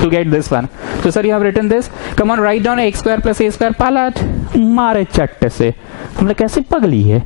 टू गेट दिस वन। तो sir you have written this, come on write down X square plus A square पालट। मारे चट्टे से, हमने कैसे पगली है,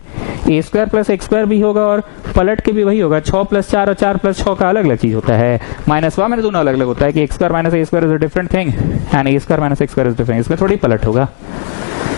A square plus X square भी होगा और पलट के भी वही होगा। 6 + 4 और 4 + 6 का अलग अलग चीज होता है। माइनस वा मेरे दोनों अलग अलग होता है कि x square minus A square is a different thing and A square minus X square is different. इसमें थोड़ी पलट होगा।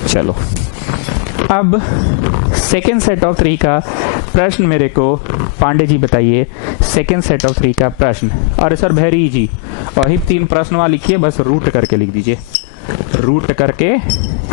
चलो अब सेकेंड सेट ऑफ 3 का प्रश्न मेरे को पांडे जी बताइए। सेकेंड सेट ऑफ 3 का प्रश्न। अरे सर वेरी इजी, वही 3 प्रश्न वहां लिखिए, बस रूट करके लिख दीजिए। रूट करके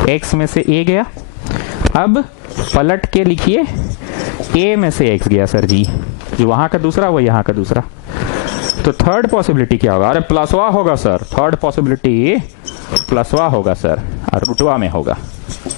x में से a गया, अब पलट के लिखिए a में से x गया सर जी, जो वहां का दूसरा वो यहाँ का दूसरा। तो थर्ड पॉसिबिलिटी क्या होगा? अरे प्लसवा होगा सर, थर्ड पॉसिबिलिटी प्लसवा होगा सर और रूटवा में होगा।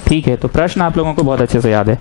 ठीक है, तो प्रश्न आप लोगों को बहुत अच्छे से याद है।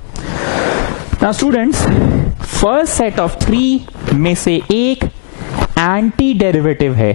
Now students, first set of 3 में से एक एंटी डेरिवेटिव है,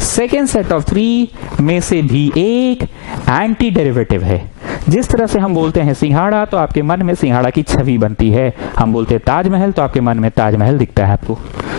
सेकेंड सेट ऑफ 3 में से भी एक एंटी डेरिवेटिव है। जिस तरह से हम बोलते हैं सिंघाड़ा तो आपके मन में सिंघाड़ा की छवि बनती है, हम बोलते हैं ताजमहल तो आपके मन में ताजमहल दिखता है आपको।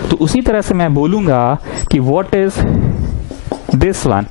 तो उसी तरह से मैं बोलूंगा कि व्हाट इज दिस वन,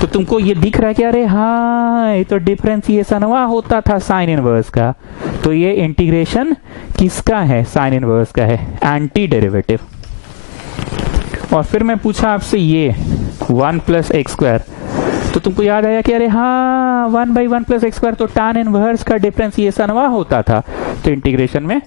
तो तुमको ये दिख रहा है कि अरे हाँ ये तो डिफरेंशिएशन हुआ होता था साइन इनवर्स का, तो ये इंटीग्रेशन किसका है, साइन इनवर्स का है, एंटी डेरिवेटिव। और फिर मैं पूछा आपसे ये 1 प्लस एक्स स्क्वायर, तो तुमको याद आया कि अरे हाँ 1/1 प्लस एक्स स्क्वायर तो tan इनवर्स का डिफरेंशिएशन हुआ होता था, तो इंटीग्रेशन में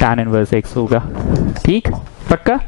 tan इनवर्स x होगा। ठीक, पक्का।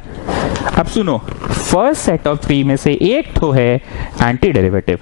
अब सुनो, फर्स्ट सेट ऑफ 3 में से एक ठो है anti derivative,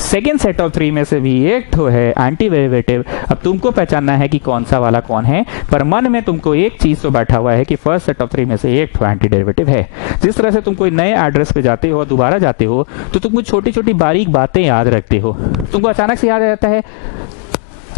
second set of 3 में से भी एक ठो है एंटी डेरिवेटिव। अब तुमको पहचानना है कि कौन सा वाला कौन है, पर मन में तुमको एक चीज तो बैठा हुआ है कि फर्स्ट सेट ऑफ 3 में से एक ठो एंटी डेरिवेटिव है। जिस तरह से तुम कोई नए एड्रेस पे जाते हो, दोबारा जाते हो, तो तुमको छोटी छोटी बारीक बातें याद रखते हो। तुमको अचानक से याद आ जाता है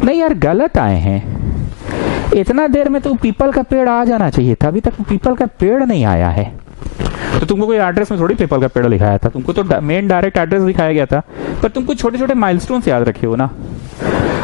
नहीं यार गलत आए हैं, इतना देर में तो पीपल का पेड़ आ जाना चाहिए था, अभी तक पीपल का पेड़ नहीं आया है। तो तुमको कोई एड्रेस में थोड़ी पीपल का पेड़ लिखाया था, तुमको तो मेन डायरेक्ट एड्रेस दिखाया गया था, पर तुमको छोटे छोटे माइलस्टोन्स याद रखे हो ना।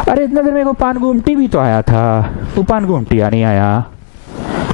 अरे इतना देर में को पान गुमटी भी तो आया था, वो पान गुमटी नहीं आया।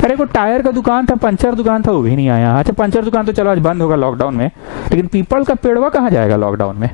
अरे को टायर का दुकान था, पंचर दुकान था, वो भी नहीं आया। अच्छा पंचर दुकान तो चलो आज बंद होगा लॉकडाउन में, लेकिन पीपल का पेड़वा कहाँ जाएगा लॉकडाउन में।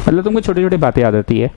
मतलब तुमको छोटी छोटी बातें याद रहती है,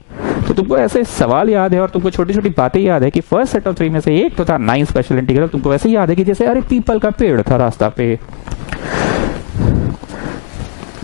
तो तुमको ऐसे सवाल याद है और तुमको छोटी छोटी बातें याद है कि फर्स्ट सेट ऑफ 3 में से एक तो था 9 स्पेशल इंटीग्रल, तुमको वैसे याद है कि जैसे अरे पीपल का पेड़ था रास्ता पे।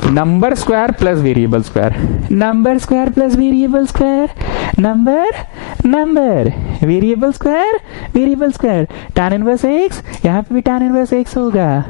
Number square plus variable square, number square plus variable square, number variable square, tan inverse x, यहाँ पे भी tan इनवर्स x होगा।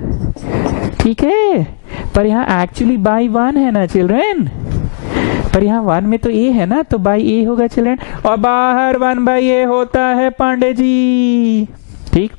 ठीक है, पर यहाँ एक्चुअली बाई 1 है ना चिल्ड्रेन, पर यहाँ 1 में तो a है ना, तो बाई a होगा चिल्ड्रेन, और बाहर 1/a होता है पांडे जी। ठीक,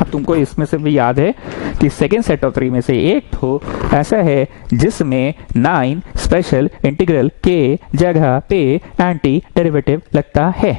अब तुमको इसमें से भी याद है कि सेकेंड सेट ऑफ 3 में से एक तो ऐसा है जिसमें 9 स्पेशल इंटीग्रल के जगह पे एंटी डेरिवेटिव लगता है।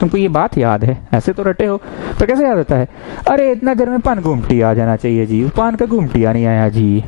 तुमको ये बात याद है, ऐसे तो रटे हो, पर कैसे याद होता है। अरे इतना देर में पान गुमटी आ जाना चाहिए जी, पान का गुमटिया नहीं आया जी,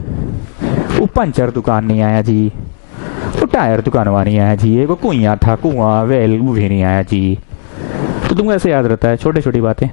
वो पंचर दुकान नहीं आया जी, वो टायर दुकान नहीं आया जी, एक कुआं था कुआं वेल वो भी नहीं आया जी। तो तुमको ऐसे याद रहता है छोटी छोटी बातें।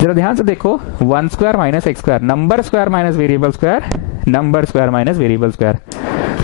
जरा ध्यान से देखो, 1 square minus X square, number square minus variable square, number square minus variable square,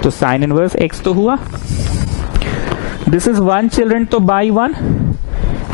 तो साइन इनवर्स x तो हुआ। दिस इज 1 चिल्ड्रन, तो by 1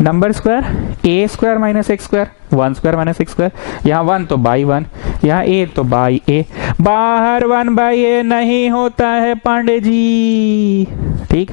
number square a square minus X square, 1 square minus X square, यहाँ 1 तो by 1, यहाँ a तो by a, बाहर 1/a नहीं होता है पांडे जी। ठीक,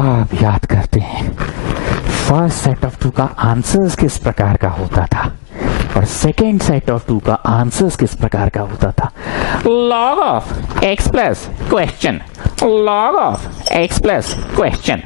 आप याद करते हैं फर्स्ट सेट ऑफ 2 का आंसर्स किस प्रकार का होता था और सेकेंड सेट ऑफ 2 का आंसर्स किस प्रकार का होता था। log of x plus question, log of x plus question,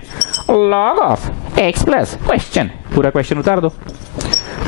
log of x plus question, पूरा क्वेश्चन उतार दो,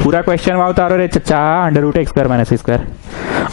पूरा क्वेश्चन वहां उतारो रे चचा, √x square minus c square,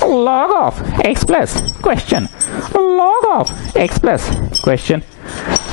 log of x plus question, log of x plus question.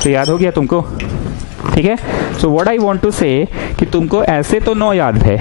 तो याद हो गया तुमको, ठीक है। So what I want to say कि तुमको ऐसे तो 9 याद है,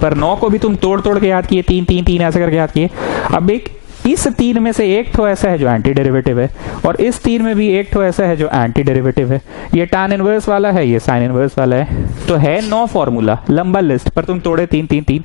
पर 9 को भी तुम तोड़ तोड़ के याद किए, 3 3 3 ऐसे करके याद किए। अब एक इस 3 में से एक तो ऐसा है जो एंटी डेरिवेटिव है, और इस 3 में भी एक तो ऐसा है जो एंटी डेरिवेटिव है। ये tan इनवर्स वाला है, ये साइन इनवर्स वाला है, तो है 9 फॉर्मूला, लंबा लिस्ट, पर तुम तोड़े 3 3 3।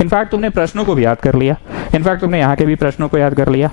इनफैक्ट तुमने प्रश्नों को भी याद कर लिया, इनफैक्ट तुमने यहाँ के भी प्रश्नों को याद कर लिया।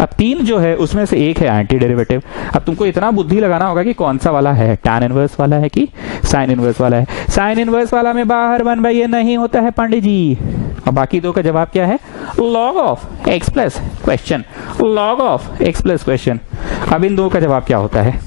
अब 3 जो है उसमें से एक है एंटी डेरिवेटिव। अब तुमको इतना बुद्धि लगाना होगा कि कौन सा वाला है, tan इनवर्स वाला है कि साइन इनवर्स वाला है। साइन इनवर्स वाला में बाहर 1/a नहीं होता है पांडे जी। और बाकी 2 का जवाब क्या है, log of x plus question, log of x plus question. अब इन 2 का जवाब क्या होता है,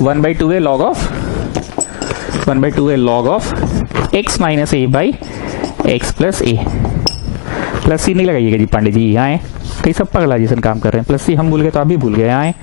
1/2a log of 1/2a log of x minus a by x plus a। Plus C नहीं लगाइएगा जी पांडे जी, आए कई सब पगला जैसे काम कर रहे हैं। प्लस सी हम भूल गए तो आप भी भूल गए, आए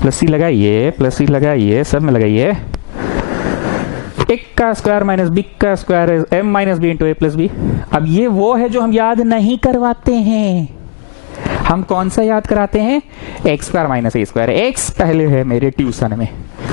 प्लस सी लगाइए, प्लस सी लगाइए, सब में लगाइए। एक का स्क्वायर माइनस बी का square is m minus b into a plus b. अब ये वो है जो हम याद नहीं करवाते हैं, हम कौन सा याद कराते हैं, एक्स स्क्वायर माइनस ए स्क्वायर। एक्स पहले है मेरे ट्यूशन में,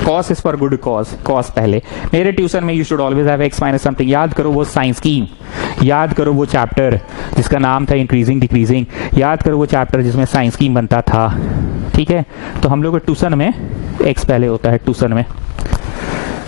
cos is for good cause, cos पहले। मेरे ट्यूशन में you should always have x minus something. याद करो वो साइंस स्कीम, याद करो वो चैप्टर जिसका नाम था इंक्रीजिंग डिक्रीजिंग, याद करो वो चैप्टर जिसमें साइंस स्कीम बनता था। ठीक है, तो हम लोग को ट्यूशन में एक्स पहले होता है, ट्यूशन में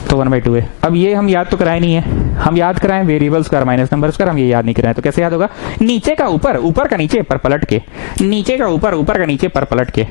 तो 1/2 है। अब ये हम याद तो कराए नहीं है, हम याद कराएं variable square minus number square, हम ये याद नहीं कराएं तो कैसे याद होगा? नीचे का ऊपर, ऊपर का नीचे पर पलट के, नीचे का ऊपर, ऊपर का नीचे पर पलट के,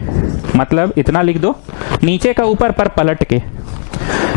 मतलब इतना लिख दो, नीचे का ऊपर पर पलट के,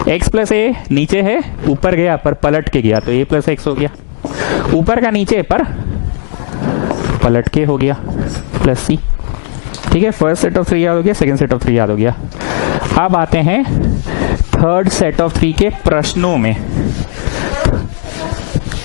x प्लस ए नीचे है, ऊपर गया पर पलट के गया तो a प्लस एक्स हो गया, ऊपर का नीचे पर पलट के हो गया प्लस सी। ठीक है, फर्स्ट सेट ऑफ 3 याद हो गया, सेकंड सेट ऑफ 3 याद हो गया। अब आते हैं थर्ड सेट ऑफ 3 के प्रश्नों में।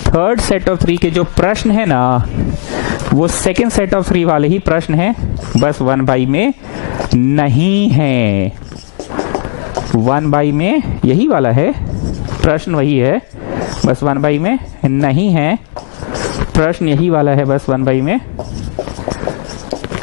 थर्ड सेट ऑफ 3 के जो प्रश्न है ना, वो सेकंड सेट ऑफ 3 वाले ही प्रश्न है, बस 1/, में नहीं है। 1/, में यही वाला है प्रश्न, वही है, बस 1/, में नहीं है। प्रश्न यही वाला है, बस 1/, में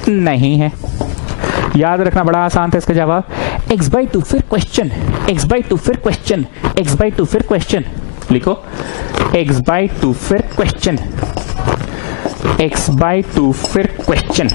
नहीं है। याद रखना बड़ा आसान था इसका जवाब, x/2 फिर क्वेश्चन, x/2 फिर क्वेश्चन, x/2 फिर क्वेश्चन लिखो, x/2 फिर क्वेश्चन, x/2 फिर क्वेश्चन,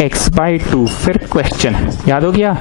x/2 फिर क्वेश्चन, याद हो गया?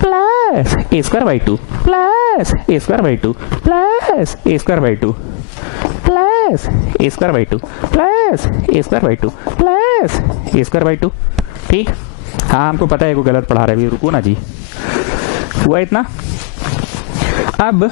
Plus a²/2 plus a²/2 plus a²/2 plus a²/2 plus a²/2 plus a²/2। ठीक, हाँ हमको पता है वो गलत पढ़ा रहे हैं, रुको ना जी, हुआ इतना। अब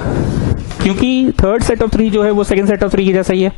क्योंकि थर्ड सेट ऑफ 3 जो है वो सेकंड सेट ऑफ 3 की जैसा ही है,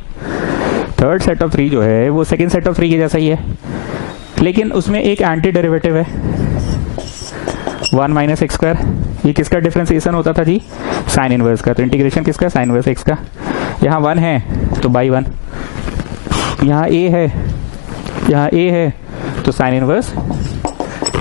थर्ड सेट ऑफ 3 जो है वो सेकंड सेट ऑफ 3 की जैसा ही है, लेकिन उसमें एक एंटी डेरिवेटिव है 1 माइनस एक्स स्क्वायर। ये किसका डिफरेंशिएशन होता था जी? साइन इनवर्स का। तो इंटीग्रेशन किसका? साइन इनवर्स एक्स का। यहाँ 1 है तो बाई 1, यहाँ a है, यहाँ a है तो साइन इनवर्स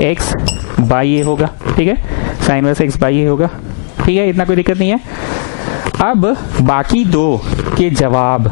एक्स बाई ए होगा। ठीक है, साइन इनवर्स एक्स बाई ए होगा। ठीक है, इतना कोई दिक्कत नहीं है। अब बाकी दो के जवाब,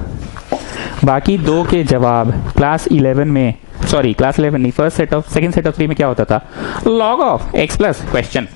बाकी दो के जवाब क्लास 11 में, सॉरी क्लास 11 नहीं, first set of second set of 3 में क्या होता था? Log of x plus question,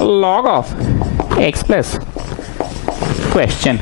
log of x plus question,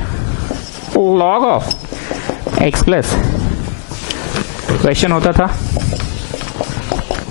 log of x plus question होता था,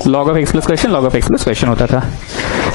log of x plus question, log of x plus question होता था।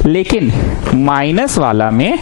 लेकिन minus वाला में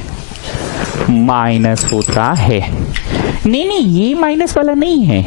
माइनस होता है। नहीं नहीं, ये माइनस वाला नहीं है,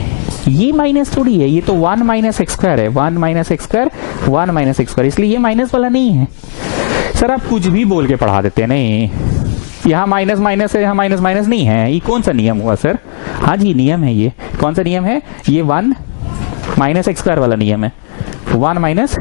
ये माइनस थोड़ी है, ये तो 1 माइनस एक्स स्क्वायर है, 1 minus X square, 1 minus X square, इसलिए ये माइनस वाला नहीं है। सर आप कुछ भी बोल के पढ़ा देते हैं, नहीं यहाँ माइनस माइनस है, यहाँ माइनस माइनस नहीं है, ये कौन सा नियम हुआ सर? हाँ जी नियम है, ये कौन सा नियम है? ये 1 माइनस एक्स स्क्वायर वाला नियम है, 1 माइनस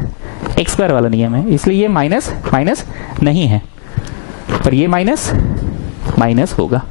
एक्स स्क्वायर वाला नियम है, इसलिए ये माइनस माइनस नहीं है, पर ये माइनस माइनस होगा।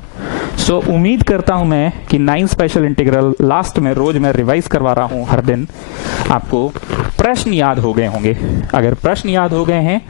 सो उम्मीद करता हूं मैं कि 9 स्पेशल इंटीग्रल लास्ट में रोज मैं रिवाइज करवा रहा हूं हर दिन, आपको प्रश्न याद हो गए होंगे। अगर प्रश्न याद हो गए हैं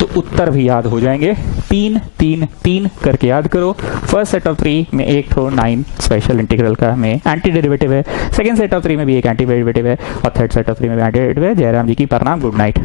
तो उत्तर भी याद हो जाएंगे। 3 3 3 करके याद करो। फर्स्ट सेट ऑफ 3 में एक तो 9 स्पेशल इंटीग्रल का में एंटी डेरिवेटिव है, सेकंड सेट ऑफ 3 में भी एक एंटी डेरिवेटिव है, और थर्ड सेट ऑफ 3 में भी एंटी डेरिवेटिव है। जयराम जी की प्रणाम, गुड नाइट।